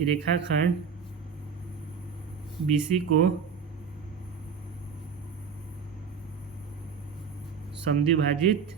रेखाखंड BC को समद्विभाजित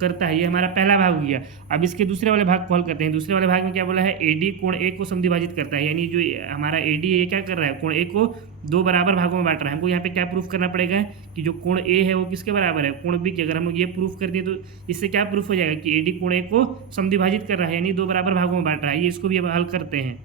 करता है। ये हमारा पहला भाग हो गया। अब इसके दूसरे वाले भाग को हल करते हैं। दूसरे वाले भाग में क्या बोला है AD कोण A को समद्विभाजित करता है, यानी जो हमारा AD है ये क्या कर रहा है कोण A को 2 बराबर भागों में बांट रहा है। हमको यहाँ पे क्या प्रूफ करना पड़ेगा कि जो कोण A है वो किसके बराबर है कोण B के। अगर हम लोग ये प्रूफ कर दिए तो इससे क्या प्रूफ हो जाएगा कि AD कोण A को समद्विभाजित कर रहा है, यानी 2 बराबर भागों में बांट रहा है। ये इसको भी अब हल करते हैं।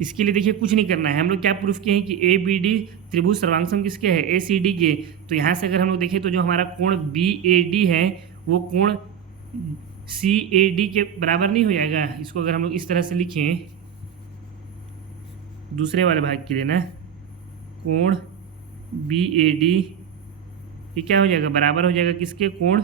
इसके लिए देखिए कुछ नहीं करना है, हम लोग क्या प्रूफ किए हैं कि ABD त्रिभुज सर्वांगसम किसके है ACD के। तो यहाँ से अगर हम लोग देखें तो जो हमारा कोण BAD है वो कोण CAD के बराबर नहीं हो जाएगा। इसको अगर हम लोग इस तरह से लिखें दूसरे वाले भाग के लिए ना, कोण BAD ये क्या हो जाएगा बराबर हो जाएगा किसके कोण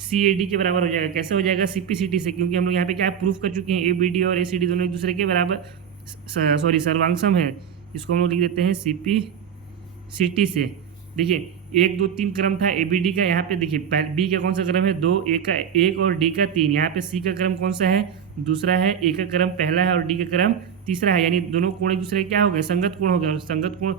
CAD के बराबर हो जाएगा। कैसे हो जाएगा CPCT से, क्योंकि हम लोग यहाँ पे क्या प्रूफ कर चुके हैं ABD और ACD दोनों एक दूसरे के बराबर सर्वांगसम है। इसको हम लोग लिख देते हैं CPCT से। देखिए 1 2 3 क्रम था ABD का, यहाँ पे देखिए B का कौन सा क्रम है 2, A का 1 और D का 3। यहाँ पे C का क्रम कौन सा है दूसरा है, A का क्रम पहला है और D का क्रम तीसरा है, यानी दोनों कोण एक दूसरे के क्या हो गए संगत कोण हो गए। और संगत कोण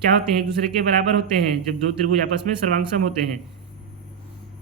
क्या होते हैं एक दूसरे के बराबर होते हैं जब दो त्रिभुज आपस में सर्वांगसम होते हैं।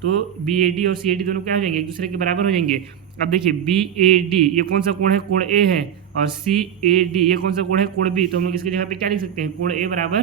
तो BAD और CAD दोनों क्या हो जाएंगे एक दूसरे के बराबर हो जाएंगे। अब देखिए BAD ये कौन सा कोण है कोण A है, और CAD ये कौन सा कोण है कोण B। तो हम लोग इसकी जगह पे क्या लिख सकते हैं कोण A बराबर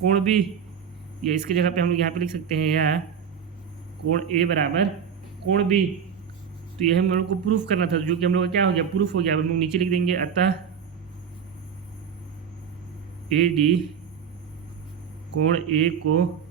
कोण B, या इसकी जगह पे हम लोग यहाँ पे लिख सकते हैं या कोण A बराबर कोण B। तो यह हम लोग को प्रूफ करना था, जो कि हम लोग का क्या हो गया प्रूफ हो गया। हम लोग नीचे लिख देंगे, अतः AD कोण A को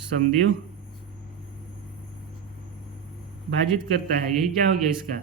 समद्विभाजित करता है। यही क्या हो गया इसका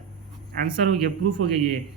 आंसर हो गया, प्रूफ हो गया ये।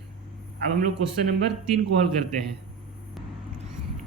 अब हम लोग क्वेश्चन नंबर 3 को हल करते हैं।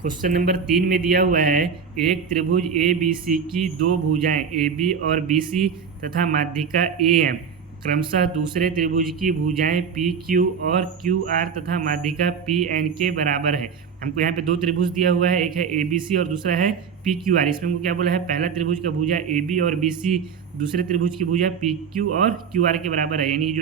क्वेश्चन नंबर 3 में दिया हुआ है एक त्रिभुज ABC की 2 भुजाएं AB और BC तथा माध्यिका AM क्रमशः दूसरे त्रिभुज की भुजाएं PQ और QR तथा माध्यिका PN के बराबर है। हमको यहाँ पे 2 त्रिभुज दिया हुआ है, एक है ABC और दूसरा है PQR। इसमें हमको क्या बोला है पहला त्रिभुज का भुजा AB और BC दूसरे त्रिभुज की भुजा PQ और QR के बराबर है, यानी जो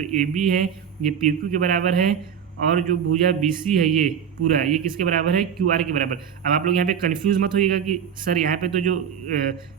AB है ये PQ के बराबर है और जो भुजा BC है ये पूरा ये किसके बराबर है QR के बराबर। अब आप लोग यहाँ पे कंफ्यूज मत होइएगा कि सर यहाँ पे तो जो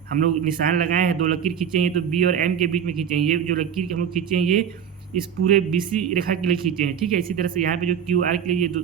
हम लोग निशान लगाए हैं 2 लकीर खींचे हैं तो B और M के बीच में खींचे हैं, ये जो लकीर हम लोग खींचे हैं ये इस पूरे BC रेखा के लिए खींचे हैं, ठीक है। इसी तरह से यहाँ पे जो QR के लिए ये जो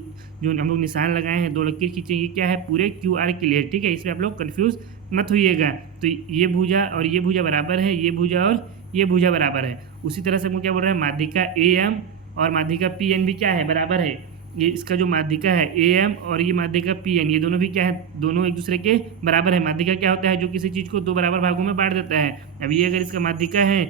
हम लोग निशान लगाए हैं 2 लकीर खींचे हैं ये क्या है पूरे QR के लिए, ठीक है। इसमें आप लोग कन्फ्यूज़ मत होइएगा। तो ये भुजा और ये भुजा बराबर है, ये भुजा और ये भुजा बराबर है। उसी तरह से हमको क्या बोल रहा है माध्यिका AM और माध्यिका PN भी क्या है बराबर है। ये इसका जो माध्यिका है AM और ये माध्यिका PN ये दोनों भी क्या है दोनों एक दूसरे के बराबर है। माध्यिका क्या होता है जो किसी चीज़ को 2 बराबर भागों में बांट देता है। अब ये अगर इसका माध्यिका है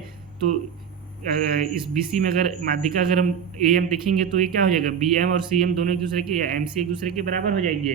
तो इस BC में अगर माध्यिका अगर हम AM देखेंगे तो ये क्या हो जाएगा BM और CM दोनों एक दूसरे के या MC एक दूसरे के बराबर हो जाएंगे।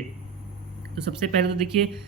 तो सबसे पहले तो देखिए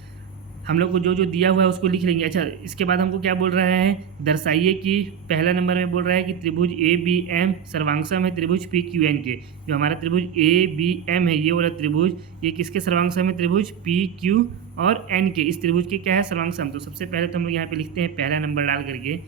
हम लोग को जो जो दिया हुआ है उसको लिख लेंगे। अच्छा इसके बाद हमको क्या बोल रहा है दर्शाइए कि पहला नंबर में बोल रहा है कि त्रिभुज ABM सर्वांगसम है त्रिभुज PQN के। जो हमारा त्रिभुज ABM है ये वाला त्रिभुज ये किसके सर्वांगसम है त्रिभुज PQ और N के। इस त्रिभुज के क्या है सर्वांगसम। तो सबसे पहले तो हम लोग यहाँ पे लिखते हैं पहला नंबर डाल करके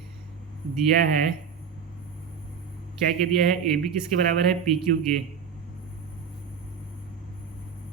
दिया है क्या क्या दिया है AB किसके बराबर है PQ के,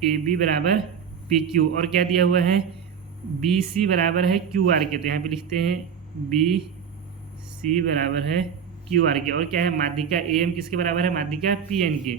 AB बराबर PQ और क्या दिया हुआ है BC बराबर है QR के। तो यहाँ पे लिखते हैं BC बराबर है QR के। और क्या है माध्यिका AM किसके बराबर है माध्यिका PN के,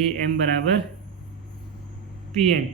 AM बराबर PN।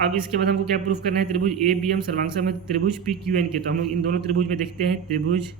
अब इसके बाद हमको क्या प्रूफ करना है त्रिभुज ABM सर्वांगसम है त्रिभुज PQN के। तो हम लोग इन दोनों त्रिभुज में देखते हैं त्रिभुज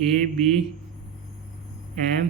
ABM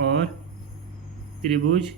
और त्रिभुज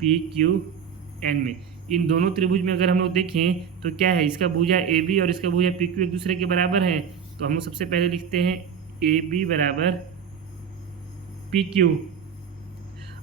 PQN में इन दोनों त्रिभुज में अगर हम लोग देखें तो क्या है इसका भुजा AB और इसका भुजा PQ एक दूसरे के बराबर है। तो हम लोग सबसे पहले लिखते हैं ए बी बराबर पी क्यू।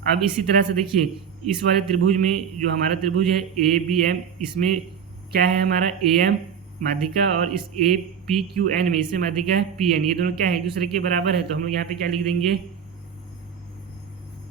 अब इसी तरह से देखिए इस वाले त्रिभुज में जो हमारा त्रिभुज है ए बी एम, इसमें क्या है हमारा ए एम माध्यिका, और इस ए पी क्यू एन में इसमें माध्यिका है पी एन। ये दोनों क्या है, एक दूसरे के बराबर है, तो हम लोग यहाँ पे क्या लिख देंगे,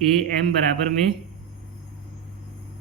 ए एम बराबर में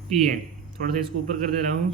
पी एन। थोड़ा सा इसको ऊपर कर दे रहा हूँ।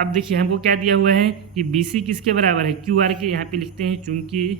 अब देखिए हमको क्या दिया हुआ है कि बी सी किसके बराबर है, क्यू आर के। यहाँ पे लिखते हैं चूंकि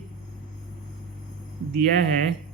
दिया है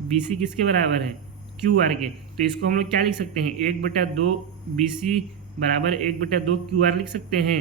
बी सी किसके बराबर है, क्यू आर के, तो इसको हम लोग क्या लिख सकते हैं, 1/2 बी सी बराबर 1/2 क्यू आर लिख सकते हैं।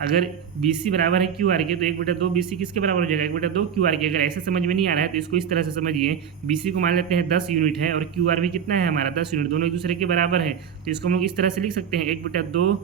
अगर बी सी बराबर है क्यू आर के तो 1/2 बी सी किसके बराबर हो जाएगा, 1/2 क्यू आर के। अगर ऐसे समझ में नहीं आ रहा है तो इसको इस तरह से समझिए, बी सी को मान लेते हैं 10 यूनिट है और क्यू आर भी कितना है हमारा 10 यूनिट, दोनों एक दूसरे के बराबर है। तो इसको हम लोग इस तरह से लिख सकते हैं 1/2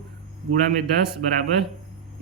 गुणा में 10 बराबर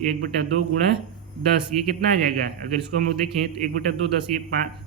1/2 गुणा 10। ये कितना आ जाएगा, अगर इसको हम लोग देखें तो 1/2 10, ये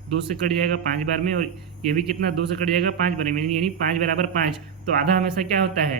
2 से कट जाएगा 5 बार में, और ये भी कितना 2 से कट जाएगा 5 बार में, यानी 5 बराबर 5। तो आधा हमेशा क्या होता है,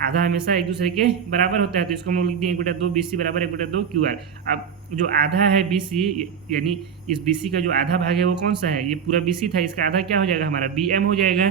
आधा हमेशा एक दूसरे के बराबर होता है। तो इसको हम लोग लिख दिए 1/2 बी सी बराबर 1/2 क्यू आर। अब जो आधा है बी सी, यानी इस बी सी का जो आधा भाग है वो कौन सा है, ये पूरा बी सी था, इसका आधा क्या हो जाएगा हमारा बी एम हो जाएगा,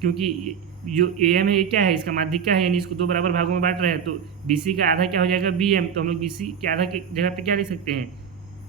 क्योंकि जो ए एम है ये क्या है, इसका माध्यिका है, यानी इसको 2 बराबर भागों में बांट रहे हैं। तो बी सी का आधा क्या हो जाएगा बी एम, तो हम लोग बी सी के आधा के जगह पे क्या लिख सकते हैं,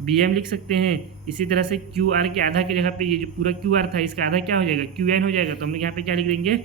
बी एम लिख सकते हैं। इसी तरह से क्यू आर के आधा के जगह पे ये जो पूरा क्यू आर था इसका आधा क्या हो जाएगा, क्यू एन हो जाएगा। तो हम लोग यहाँ पे क्या लिख देंगे,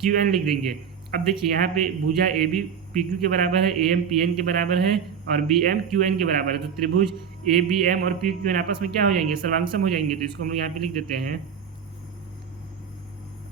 क्यू एन लिख देंगे। अब देखिए यहाँ पे भुजा ए बी पी क्यू के बराबर है, ए एम पी एन के बराबर है, और बी एम क्यू एन के बराबर है। तो त्रिभुज ए बी एम और पी क्यू एन आपस में क्या हो जाएंगे, सर्वांगसम हो जाएंगे। तो इसको हम लोग यहाँ पे लिख देते हैं,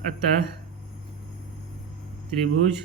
अतः त्रिभुज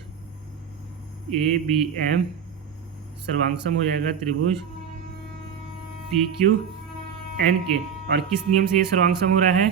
ए बी एम सर्वांगसम हो जाएगा त्रिभुज पी क्यू एन के। और किस नियम से ये सर्वांगसम हो रहा है,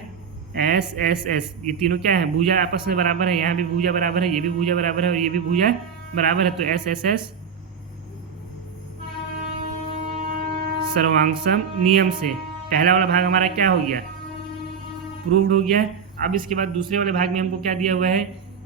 एस एस एस। ये तीनों क्या है, भुजा आपस में बराबर है, यहाँ भी भुजा बराबर है, ये भी भुजा बराबर है, और ये भी भुजा बराबर है। तो एस एस एस सर्वांगसम नियम से पहला वाला भाग हमारा क्या हो गया, प्रूव्ड हो गया। अब इसके बाद दूसरे वाले भाग में हमको क्या दिया हुआ है,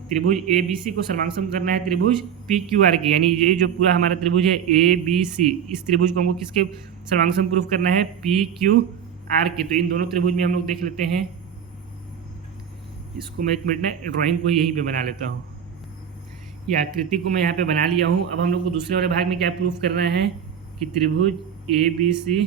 त्रिभुज ए बी सी को सर्वांगसम करना है त्रिभुज पी क्यू आर के, यानी ये जो पूरा हमारा त्रिभुज है ए बी सी, इस त्रिभुज को हमको किसके सर्वांगसम प्रूफ करना है, पी क्यू आर के। तो इन दोनों त्रिभुज में हम लोग देख लेते हैं, इसको मैं 1 मिनट में ड्राइंग को यहीं पे बना लेता हूँ, या आकृति को मैं यहाँ पे बना लिया हूँ। अब हम लोग को दूसरे वाले भाग में क्या प्रूफ करना है कि त्रिभुज ए बी सी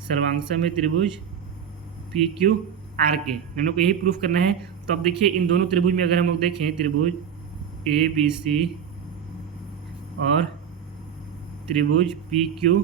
सर्वांगसम है त्रिभुज पी क्यू आर के, हम लोग को यही प्रूफ करना है। तो अब देखिए इन दोनों त्रिभुज में अगर हम लोग देखें त्रिभुज ए बी सी और त्रिभुज पी क्यू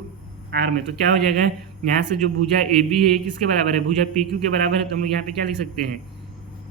आर में, तो क्या हो जाएगा, यहाँ से जो भुजा ए बी है ये किसके बराबर है, भुजा पी क्यू के बराबर है। तो हम लोग यहाँ पे क्या लिख सकते हैं,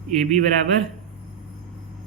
ए बी बराबर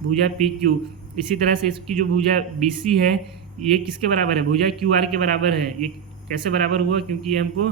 भुजा पी क्यू। इसी तरह से इसकी जो भुजा बी सी है ये किसके बराबर है, भुजा क्यू आर के बराबर है। ये कैसे बराबर हुआ, क्योंकि ये हमको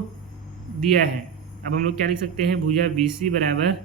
दिया है। अब हम लोग क्या लिख सकते हैं, भुजा बी सी बराबर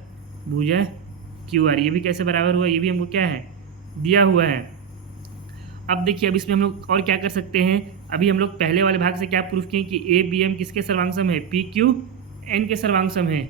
भुजा क्यू आर। ये भी कैसे बराबर हुआ, ये भी हमको क्या है, दिया हुआ है। अब देखिए अब इसमें हम लोग और क्या कर सकते हैं, अभी हम लोग पहले वाले भाग से क्या प्रूफ किए कि ए बी एम किसके सर्वांगसम है, पी क्यू एन के सर्वांगसम है।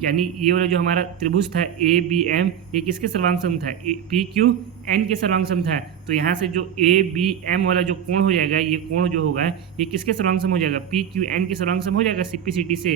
यानी ये वाला जो हमारा त्रिभुज था ए बी एम ये किसके सर्वांगसम था, पी क्यू एन के सर्वांगसम था। तो यहाँ से जो ए बी एम वाला जो कोण हो जाएगा, ये कोण जो होगा ये किसके सर्वांगसम हो जाएगा, पी क्यू एन के सर्वांगसम हो जाएगा सिप्पीसिटी से।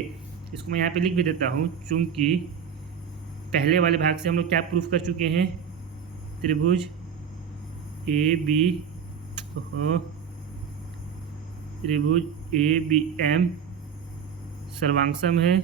इसको मैं यहाँ पे लिख भी देता हूँ, चूँकि पहले वाले भाग से हम लोग क्या प्रूफ कर चुके हैं, त्रिभुज ए बी त्रिभुज ए बी एम सर्वांगसम है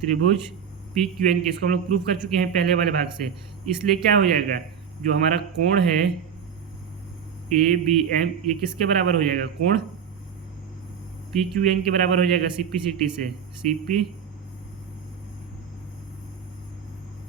त्रिभुज पी क्यू एन के। इसको हम लोग प्रूफ कर चुके हैं पहले वाले भाग से। इसलिए क्या हो जाएगा, जो हमारा कोण है ए बी एम ये किसके बराबर हो जाएगा, कोण पी क्यू एन के बराबर हो जाएगा सी पी सी टी से, सी पी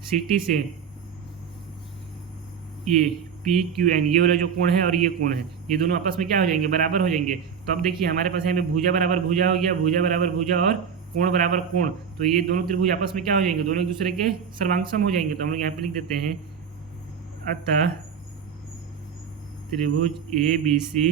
सी टी से। ये पी क्यू एन ये वाला जो कोण है और ये कोण है, ये दोनों आपस में क्या हो जाएंगे, बराबर हो जाएंगे। तो अब देखिए हमारे पास यहाँ पे भुजा बराबर भुजा हो गया, भुजा बराबर भुजा और कोण बराबर कोण। तो ये दोनों त्रिभुज आपस में क्या हो जाएंगे, दोनों एक दूसरे के सर्वांगसम हो जाएंगे। तो हम लोग यहाँ पे लिख देते हैं, अतः त्रिभुज ए बी सी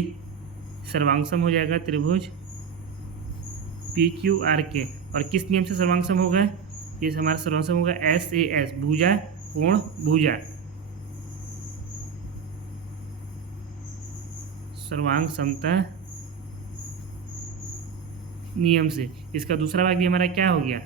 सर्वांगसम हो जाएगा त्रिभुज पी क्यू आर के। और किस नियम से सर्वांगसम होगा, ये हमारा सर्वांगसम होगा एस ए एस, भुजा कोण भुजा, सर्वांग समता नियम से। इसका दूसरा भाग भी हमारा क्या हो गया,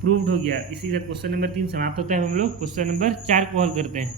प्रूव्ड हो गया। इसी के साथ क्वेश्चन नंबर 3 समाप्त होता है। हम लोग क्वेश्चन नंबर 4 को हल करते हैं।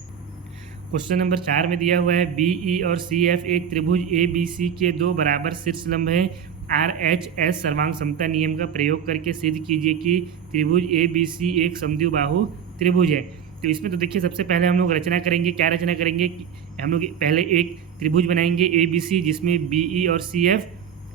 क्वेश्चन नंबर 4 में दिया हुआ है बी ई और सी एफ एक त्रिभुज ए बी सी के दो बराबर शीर्ष लंब हैं। आर एच एस सर्वांग समता नियम का प्रयोग करके सिद्ध कीजिए कि त्रिभुज ए बी सी एक समद्विबाहु त्रिभुज है। तो इसमें तो देखिए सबसे पहले हम लोग रचना करेंगे। क्या रचना करेंगे कि हम लोग पहले एक त्रिभुज बनाएंगे ए बी सी, जिसमें बी ई और सी एफ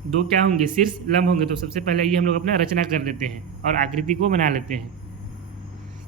दो क्या होंगे, शीर्ष लंब होंगे। तो सबसे पहले ये हम लोग अपना रचना कर लेते हैं और आकृति को बना लेते हैं।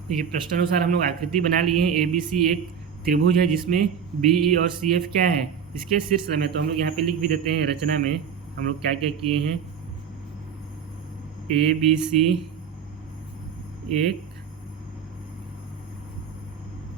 देखिए प्रश्नानुसार हम लोग आकृति बना लिए हैं। ए बी सी एक त्रिभुज है जिसमें बी ई और सी एफ क्या है, इसके शीर्ष लंब है। तो हम लोग यहाँ पे लिख भी देते हैं रचना में हम लोग क्या क्या किए हैं। ए बी सी एक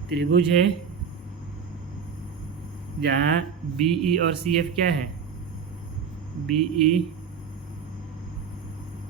त्रिभुज है जहाँ बी ई और सी एफ क्या है, बी ई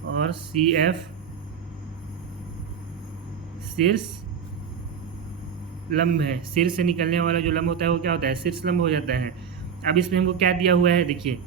और सी एफ शीर्ष लंब है। शीर्ष से निकलने वाला जो लंब होता है वो क्या होता है, शीर्ष लंब हो जाता है। अब इसमें हमको क्या दिया हुआ है, देखिए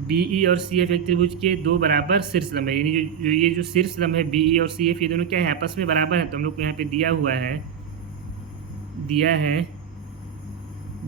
बी ई और सी एफ एक त्रिभुज के दो बराबर शीर्ष लंब है, यानी ये जो शीर्ष लंब है बी ई और सी एफ ये दोनों क्या है, आपस में बराबर है। तो हम लोग को यहाँ पे दिया हुआ है, दिया है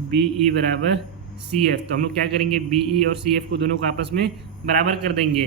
बी ई बराबर सी एफ। तो हम लोग क्या करेंगे, बी ई और सी एफ को दोनों को आपस में बराबर कर देंगे।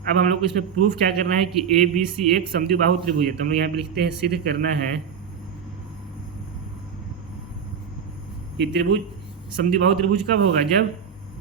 अब हम लोग को इसमें प्रूफ क्या करना है कि ए बी सी एक समद्विबाहु त्रिभुज है। तो हम लोग यहाँ पे लिखते हैं सिद्ध करना है ये त्रिभुज समद्विबाहु त्रिभुज कब होगा, जब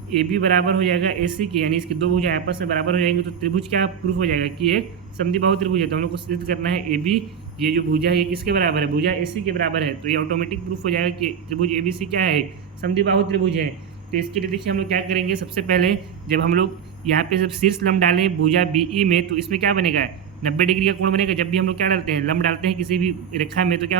ए बी बराबर हो जाएगा ए सी के, यानी इसकी दो भुजाएं आपस में बराबर हो जाएंगे। तो त्रिभुज क्या प्रूफ हो जाएगा कि एक समद्विबाहु त्रिभुज है। तो हम लोग को सिद्ध करना है ए बी, ये जो भुजा है ये किसके बराबर है, भुजा ए सी के बराबर है। तो ये ऑटोमेटिक प्रूफ हो जाएगा कि त्रिभुज ए बी सी क्या है, समद्विबाहु त्रिभुज है। तो इसके लिए देखिए हम लोग क्या करेंगे, सबसे पहले जब हम लोग यहाँ पे जब शीर्ष लंब डालें भुजा बी ई में, तो इसमें क्या बनेगा, 90 डिग्री का कोण बनेगा। जब भी हम लोग क्या डालते हैं, लंब डालते हैं किसी भी रेखा में, तो क्या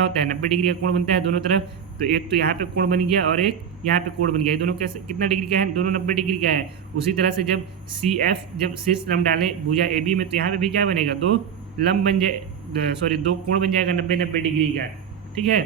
होता है 90 डिग्री का कोण बनता है दोनों तरफ। तो एक तो यहाँ पे कोण बन गया और एक यहाँ पे कोण बन गया। ये दोनों कैसे कितना डिग्री का है, दोनों 90 डिग्री का है। उसी तरह से जब सी एफ जब शीर्ष लंब डालें भुजा ए बी में, तो यहाँ पे भी क्या बनेगा, दो लंब बन जाए, सॉरी दो कोण बन जाएगा 90 डिग्री का, ठीक है।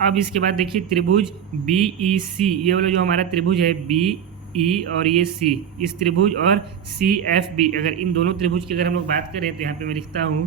अब इसके बाद देखिए त्रिभुज बी ई सी, ये वाला जो हमारा त्रिभुज है बी ई और ये सी, इस त्रिभुज और सी एफ बी, अगर इन दोनों त्रिभुज की अगर हम लोग बात करें तो यहाँ पे मैं लिखता हूँ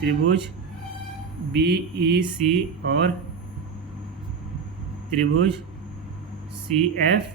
त्रिभुज बी ई सी और त्रिभुज सी एफ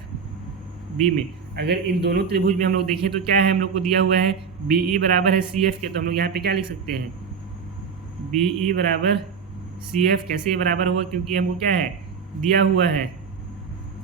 बी में, अगर इन दोनों त्रिभुज में हम लोग देखें तो क्या है, हम लोग को दिया हुआ है बी ई बराबर है सी एफ के। तो हम लोग यहाँ पे क्या लिख सकते हैं, बी ई बराबर सी एफ। कैसे ये बराबर हुआ, क्योंकि हमको क्या है, दिया हुआ है।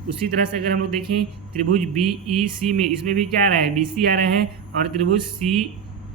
उसी तरह से अगर हम लोग देखें त्रिभुज बी ई सी में, इसमें भी क्या आ रहा है, बी सी आ रहा है। और त्रिभुज सी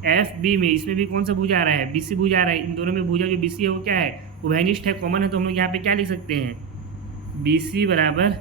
एफ बी में, इसमें भी कौन सा भुजा आ रहा है, बी सी भुजा आ रहा है। इन दोनों में भुजा जो बी सी है वो क्या है, उभयनिष्ठ है, कॉमन है। तो हम लोग यहाँ पे क्या लिख सकते हैं, बी सी बराबर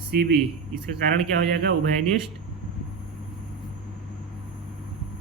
सी बी। इसका कारण क्या हो जाएगा, उभयनिष्ठ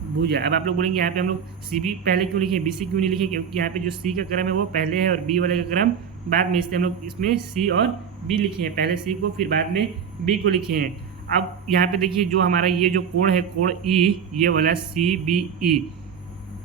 भुजा। अब आप लोग बोलेंगे यहाँ पे हम लोग सी बी पहले क्यों लिखे, बी सी क्यों नहीं लिखे, क्योंकि यहाँ पे जो सी का क्रम है वो पहले है और बी वाले का क्रम बाद में, इसलिए हम लोग इसमें सी और बी लिखे हैं, पहले सी को फिर बाद में बी को लिखे हैं। अब यहाँ पे देखिए जो हमारा ये जो कोण है, कोण ई, ये वाला सी बी ई,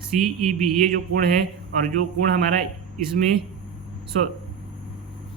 सी ई बी, ये जो कोण है, और जो कोण हमारा इसमें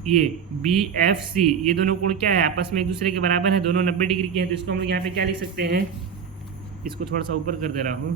ये बी एफ सी, ये दोनों कोण क्या है, आपस में एक दूसरे के बराबर है, दोनों 90 डिग्री के हैं। तो इसको हम लोग यहाँ पे क्या लिख सकते हैं, इसको थोड़ा सा ऊपर कर दे रहा हूँ,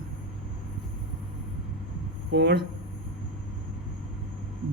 कोण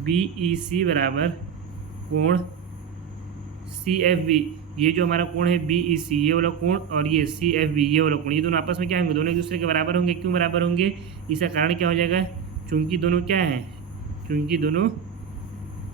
बी ई सी बराबर कोण सी एफ बी। ये जो हमारा कोण है बी ई सी, ये वाला कोण, और ये सी एफ बी, ये वाला कोण, ये दोनों आपस में क्या होंगे, दोनों एक दूसरे के बराबर होंगे। क्यों बराबर होंगे, इसका कारण क्या हो जाएगा, चूंकि दोनों क्या हैं, चूंकि दोनों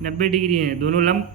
90 डिग्री हैं, दोनों लंब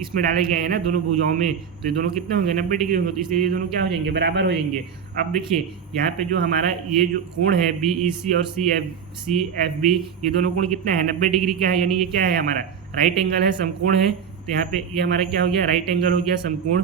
इसमें डाले गए हैं ना दोनों भुजाओं में, तो ये दोनों कितने होंगे, 90 डिग्री होंगे। तो इसलिए ये दोनों क्या हो जाएंगे, बराबर हो जाएंगे। अब देखिए यहाँ पे जो हमारा ये जो कोण है बी ई सी और सी एफ बी, ये दोनों कोण कितना है, 90 डिग्री का है, यानी ये क्या है, हमारा राइट एंगल है, समकोण है। तो यहाँ पे ये हमारा क्या हो गया, राइट एंगल हो गया, समकोण।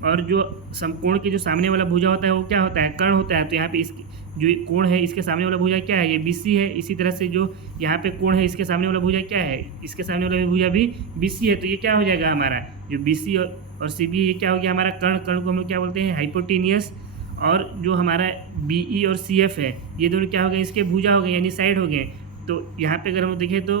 और जो समकोण के जो सामने वाला भुजा होता है वो क्या होता है, कर्ण होता है। तो यहाँ पे इसकी जो कोण है इसके सामने वाला भुजा क्या है, ये बी सी है। इसी तरह से जो यहाँ पे कोण है इसके सामने वाला भुजा क्या है, इसके सामने वाला भुजा भी बी सी है। तो ये क्या हो जाएगा, हमारा जो बी सी और सी बी, ये क्या हो गया, हमारा कर्ण। कर्ण को हम लोग क्या बोलते हैं, हाइपोटेनियस। और जो हमारा बी ई और सी एफ है, ये दोनों क्या हो गए, इसके भुजा हो गए, यानी साइड हो गए। तो यहाँ पे अगर हम देखें तो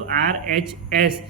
आर एच एस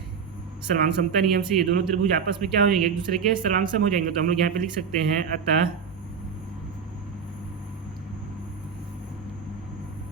सर्वांग समता नियम से ये दोनों त्रिभुज आपस में क्या हो जाएंगे, एक दूसरे के सर्वांग सम हो जाएंगे। तो हम लोग यहाँ पे लिख सकते हैं, अतः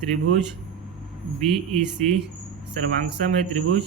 त्रिभुज BEC सर्वांगसम है त्रिभुज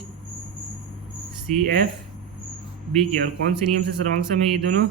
CFB के। और कौन से नियम से सर्वांगसम है ये दोनों?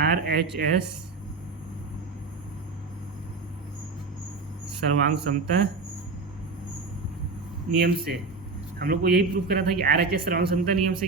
RHS सर्वांग समता नियम से। हम लोग को यही प्रूफ करना था कि RHS सर्वांग समता नियम से,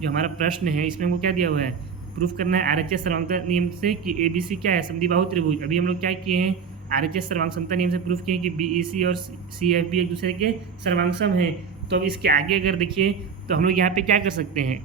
जो हमारा प्रश्न है इसमें हमको क्या दिया हुआ है, प्रूफ करना है RHS सर्वांगता नियम से कि ABC क्या है, समद्विबाहु त्रिभुज। अभी हम लोग क्या किए हैं, RHS सर्वांग समता नियम से प्रूफ किए हैं कि BEC और CFB एक दूसरे के सर्वांगसम हैं। तो अब इसके आगे अगर देखिए तो हम लोग यहाँ पे क्या कर सकते हैं,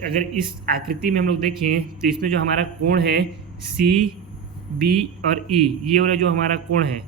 अगर इस आकृति में हम लोग देखें तो इसमें जो हमारा कोण है CB और E, ये वाला जो हमारा कोण है,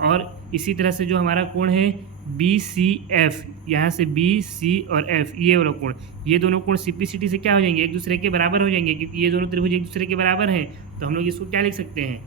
और इसी तरह से जो हमारा कोण है BCF, यहाँ से BC और F, ये वाला कोण, ये दोनों कोण CPCT से क्या हो जाएंगे, एक दूसरे के बराबर हो जाएंगे, क्योंकि ये दोनों त्रिभुज एक दूसरे के बराबर हैं। तो हम लोग इसको क्या लिख सकते हैं,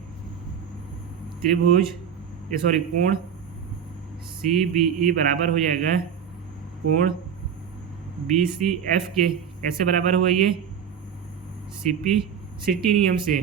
कोण CBE बराबर हो जाएगा कोण BCF के। कैसे बराबर हुआ ये, CPCT नियम से।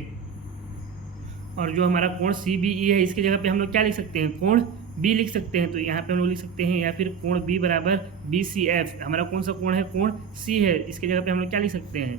और जो हमारा कोण CBE है इसके जगह पे हम लोग क्या लिख सकते हैं, कोण B लिख सकते हैं। तो यहाँ पे हम लोग लिख सकते हैं, या फिर कोण B बराबर BCF। हमारा कौन सा कोण है, कोण C है, इसके जगह पे हम लोग क्या लिख सकते हैं,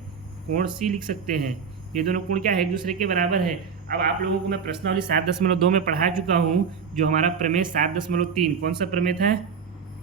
कोण C लिख सकते हैं। ये दोनों कोण क्या है, एक दूसरे के बराबर है। अब आप लोगों को मैं प्रश्नावली 7.2 में पढ़ा चुका हूँ, जो हमारा प्रमेय 7.3, कौन सा प्रमेय था,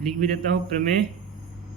लिख भी देता हूँ, प्रमेय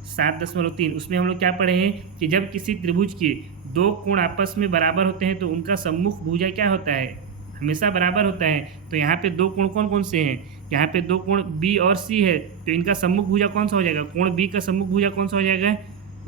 7.3। उसमें हम लोग क्या पढ़े हैं कि जब किसी त्रिभुज के दो कोण आपस में बराबर होते हैं तो उनका सम्मुख भुजा क्या होता है, हमेशा बराबर होता है। तो यहाँ पे दो कोण कौन कौन से हैं, यहाँ पे दो कोण B और C है, तो इनका सम्मुख भुजा कौन सा हो जाएगा, कोण B का सम्मुख भुजा कौन सा हो जाएगा,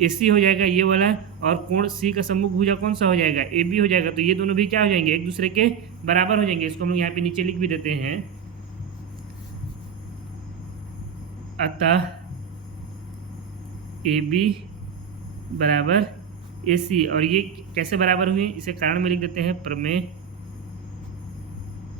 AC हो जाएगा ये वाला, और कोण C का सम्मुख भुजा कौन सा हो जाएगा, AB हो जाएगा। तो ये दोनों भी क्या हो जाएंगे, एक दूसरे के बराबर हो जाएंगे। इसको हम लोग यहाँ पे नीचे लिख भी देते हैं, अतः AB बराबर AC। और ये कैसे बराबर हुए, इसे कारण में लिख देते हैं, प्रमेय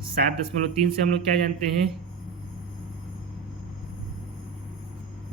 7.3 से हम लोग क्या जानते हैं,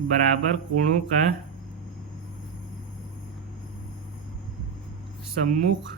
बराबर कोणों का सम्मुख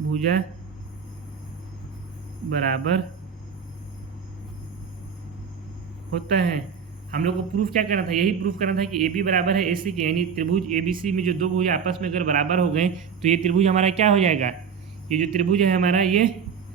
भुजा बराबर होता है। हम लोग को प्रूफ क्या करना था, यही प्रूफ करना था कि AB बराबर है AC के, यानी त्रिभुज ABC में जो दो भुज आपस में अगर बराबर हो गए तो ये त्रिभुज हमारा क्या हो जाएगा, ये जो त्रिभुज है हमारा ये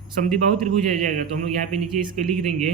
समद्विबाहु त्रिभुज आ जाएगा। तो हम लोग यहाँ पे नीचे इसके लिख देंगे,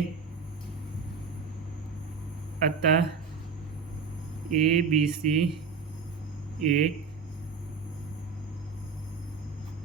अतः ABC एक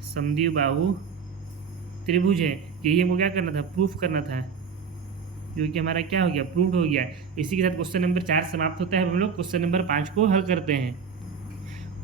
समद्विबाहु त्रिभुज है। यही हमको क्या करना था, प्रूफ करना था, जो कि हमारा क्या हो गया, प्रूव्ड हो गया। इसी के साथ क्वेश्चन नंबर 4 समाप्त होता है। हम लोग क्वेश्चन नंबर 5 को हल करते हैं।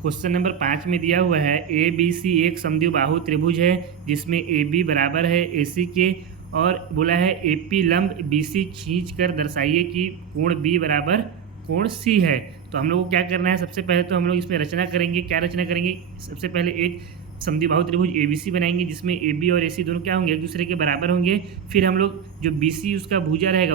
क्वेश्चन नंबर 5 में दिया हुआ है ABC एक समद्विबाहु त्रिभुज है जिसमें AB बराबर है AC के, और बोला है AP लंब BC खींच कर दर्शाइए कि कोण B बराबर कोण C है। तो हम लोग को क्या करना है, सबसे पहले तो हम लोग इसमें रचना करेंगे। क्या रचना करेंगे, सबसे पहले एक समद्विबाहु त्रिभुज ABC बनाएंगे जिसमें AB और AC दोनों क्या होंगे, एक दूसरे के बराबर होंगे। फिर हम लोग जो BC उसका भुजा रहेगा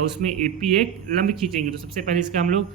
उसमें AP एक लंब खींचेंगे। तो सबसे पहले इसका हम लोग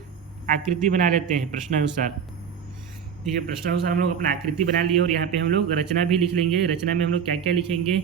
आकृति बना लेते हैं प्रश्नानुसार। ठीक है, प्रश्नानुसार हम लोग अपना आकृति बना लिए, और यहाँ पे हम लोग रचना भी लिख लेंगे। रचना में हम लोग क्या क्या लिखेंगे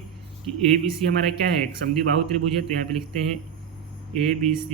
कि ABC हमारा क्या है, एक समद्विबाहु त्रिभुज है। तो यहाँ पे लिखते हैं ABC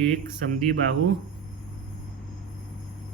एक समद्विबाहु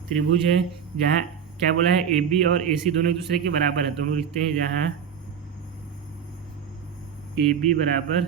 त्रिभुज है जहाँ क्या बोला है, AB और AC दोनों एक दूसरे के बराबर है। तो हम लोग लिखते हैं जहाँ AB बराबर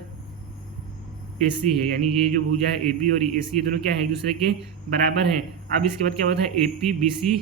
AC है, यानी ये जो भुजा है AB और AC ये दोनों क्या है, एक दूसरे के बराबर हैं। अब इसके बाद क्या होता है, AP BC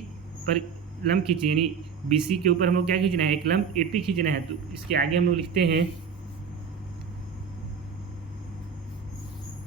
पर लंब खींचे, यानी BC के ऊपर हम लोग क्या खींचना है, एक लंब AP खींचना है। तो इसके आगे हम लोग लिखते हैं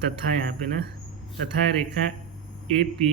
तथा, यहाँ पे ना, तथा रेखा AP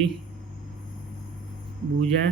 भुजा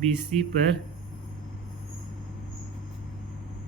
BC पर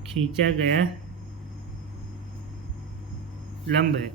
खींचा गया लंब है।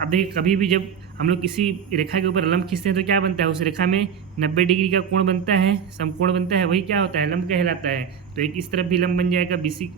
अब देखिए, कभी भी जब हम लोग किसी रेखा के ऊपर लंब खींचते हैं तो क्या बनता है, उस रेखा में 90 डिग्री का कोण बनता है, समकोण बनता है, वही क्या होता है, लंब कहलाता है। तो एक इस तरफ भी लंब बन जाएगा BC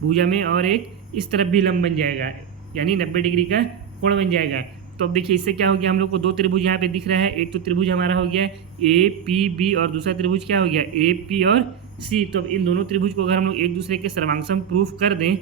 भुजा में, और एक इस तरफ भी लंब बन जाएगा, यानी 90 डिग्री का कोण बन जाएगा। तो अब देखिए इससे क्या हो गया, हम लोग को दो त्रिभुज यहाँ पे दिख रहा है। एक तो त्रिभुज हमारा हो गया APB, और दूसरा त्रिभुज क्या हो गया, AP और सी। तो अब इन दोनों त्रिभुज को अगर हम लोग एक दूसरे के सर्वांगसम प्रूफ कर दें,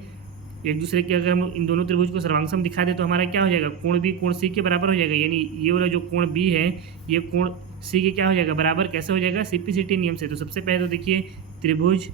एक दूसरे के अगर हम लोग इन दोनों त्रिभुज को सर्वांगसम दिखा दें तो हमारा क्या हो जाएगा, कोण बी कोण सी के बराबर हो जाएगा। यानी ये वाला जो कोण बी है ये कोण सी के क्या हो जाएगा, बराबर। कैसे हो जाएगा, सिम्प्लिसिटी नियम से। तो सबसे पहले तो देखिए त्रिभुज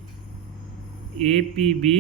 ए पी बी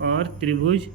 और त्रिभुज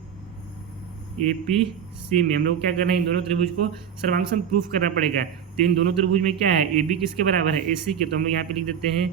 ए पी सी में हम लोग क्या करना है, इन दोनों त्रिभुज को सर्वांगसम प्रूफ करना पड़ेगा। तो इन दोनों त्रिभुज में क्या है, ए बी किसके बराबर है, ए सी के। तो हम लोग यहाँ पे लिख देते हैं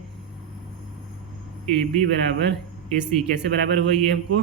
ए बी बराबर ए सी। कैसे बराबर हुआ, ये हमको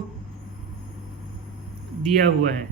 दिया हुआ है,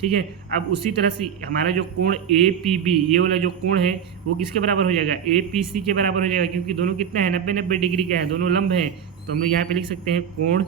ठीक है। अब उसी तरह से हमारा जो कोण ए पी बी, ये वाला जो कोण है वो किसके बराबर हो जाएगा, ए पी सी के बराबर हो जाएगा, क्योंकि दोनों कितना है, 90-90 डिग्री का है, दोनों लंब हैं। तो हम लोग यहाँ पे लिख सकते हैं कोण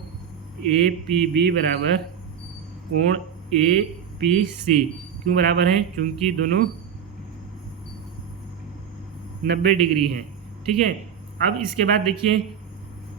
ए पी बी बराबर कोण ए पी सी। क्यों बराबर है, क्योंकि दोनों 90 डिग्री हैं, ठीक है। अब इसके बाद देखिए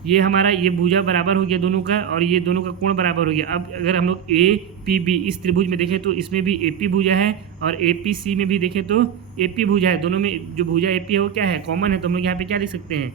ये हमारा ये भुजा बराबर हो गया दोनों का, और ये दोनों का कोण बराबर हो गया। अब अगर हम लोग ए पी बी इस त्रिभुज में देखें तो इसमें भी ए पी भुजा है, और ए पी सी में भी देखें तो ए पी भुजा है। दोनों में जो भुजा ए पी है वो क्या है, कॉमन है। तो हम लोग यहाँ पे क्या लिख सकते हैं,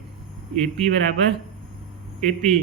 ए पी बराबर ए पी।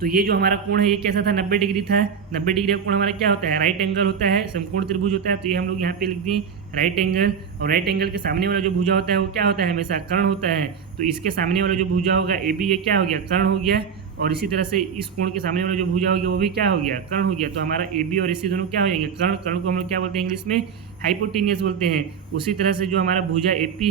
तो ये जो हमारा कोण है ये कैसा था, 90 डिग्री था। 90 डिग्री का कोण हमारा क्या होता है, राइट एंगल होता है, समकोण त्रिभुज होता है। तो ये हम लोग यहाँ पे लिख दिए राइट एंगल। और राइट एंगल के सामने वाला जो भुजा होता है वो क्या होता है, हमेशा कर्ण होता है। तो इसके सामने वाला जो भुजा होगा ए बी, ये क्या हो गया, कर्ण हो गया। और इसी तरह से इस कोण के सामने वाला जो भुजा हो गया वो भी क्या हो गया, कर्ण हो गया। तो हमारा ए बी और ए सी दोनों क्या हो जाएंगे, कर्ण। कर्ण को हम लोग क्या बोलते हैं इंग्लिश में, हाइपोटेनियस बोलते हैं। उसी तरह से जो हमारा भुजा ए पी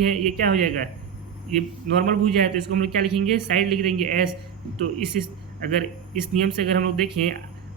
है ये क्या हो जाएगा, ये नॉर्मल भुजा है, तो इसको हम लोग क्या लिखेंगे, साइड लिख देंगे एस। तो अगर इस नियम से अगर हम लोग देखें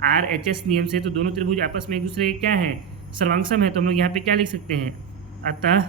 आर एच एस नियम से, तो दोनों त्रिभुज आपस में एक दूसरे के क्या है, सर्वांगसम है। तो हम लोग यहाँ पे क्या लिख सकते हैं, अतः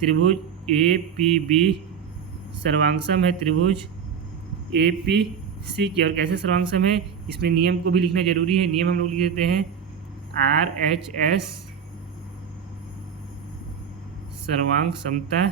त्रिभुज ए पी बी सर्वांगसम है त्रिभुज ए पी सी के। और कैसे सर्वांगसम है, इसमें नियम को भी लिखना जरूरी है। नियम हम लोग लिख देते हैं आर एच एस सर्वांग समता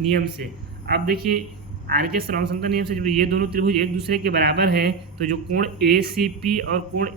नियम से। अब देखिए आर एच एस सर्वांग समता नियम से जब ये दोनों त्रिभुज एक दूसरे के बराबर है, तो जो कोण ए सी पी और कोण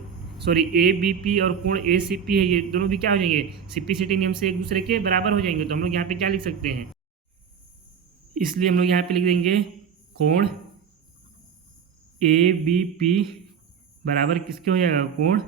ए बी पी और कोण ए सी पी है, ये दोनों भी क्या हो जाएंगे, सिम्प्लिसिटी नियम से एक दूसरे के बराबर हो जाएंगे। तो हम लोग यहाँ पे क्या लिख सकते हैं, इसलिए हम लोग यहाँ पे लिख देंगे कोण ए बी पी बराबर किसके हो जाएगा, कोण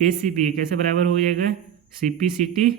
ए सी पी। कैसे बराबर हो जाएगा, सिम्प्लिसिटी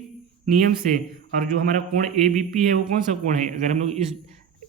नियम से। और जो हमारा कोण ए बी पी है वो कौन सा कोण है, अगर हम लोग इस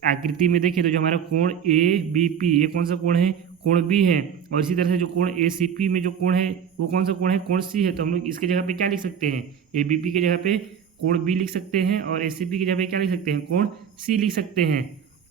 आकृति में देखें तो जो हमारा कोण ए बी पी ये कौन सा कोण है, कोण बी है। और इसी तरह से जो कोण ए सी पी में जो कोण है वो कौन सा कोण है, कोण सी है। तो हम लोग इसके जगह पे क्या लिख सकते हैं, ए बी पी के जगह पे कोण बी लिख सकते हैं, और ए सी पी की जगह पे क्या लिख सकते हैं, कोण सी लिख सकते हैं।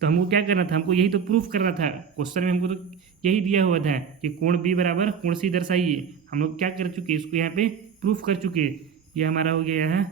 तो हमको क्या करना था, हमको यही तो प्रूफ करना था। क्वेश्चन में हमको तो यही दिया हुआ था कि कोण बी बराबर कोण सी दर्शाइए। हम लोग क्या कर चुके, इसको यहाँ पे प्रूफ कर चुके। ये हमारा हो गया यहाँ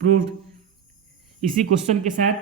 प्रूव्ड। इसी क्वेश्चन के साथ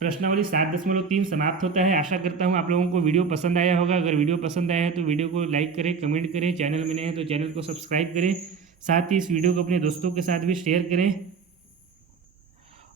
प्रश्नावली 7.3 समाप्त होता है। आशा करता हूँ आप लोगों को वीडियो पसंद आया होगा। अगर वीडियो पसंद आया है तो वीडियो को लाइक करें, कमेंट करें, चैनल में नए हैं तो चैनल को सब्सक्राइब करें। साथ ही इस वीडियो को अपने दोस्तों के साथ भी शेयर करें।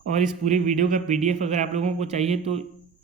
और इस पूरे वीडियो का PDF अगर आप लोगों को चाहिए तो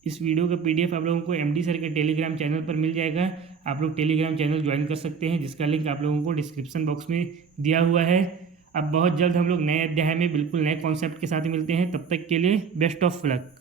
इस वीडियो का PDF आप लोगों को MD सर के टेलीग्राम चैनल पर मिल जाएगा। आप लोग टेलीग्राम चैनल ज्वाइन कर सकते हैं, जिसका लिंक आप लोगों को डिस्क्रिप्शन बॉक्स में दिया हुआ है। अब बहुत जल्द हम लोग नए अध्याय में बिल्कुल नए कॉन्सेप्ट के साथ मिलते हैं। तब तक के लिए बेस्ट ऑफ लक।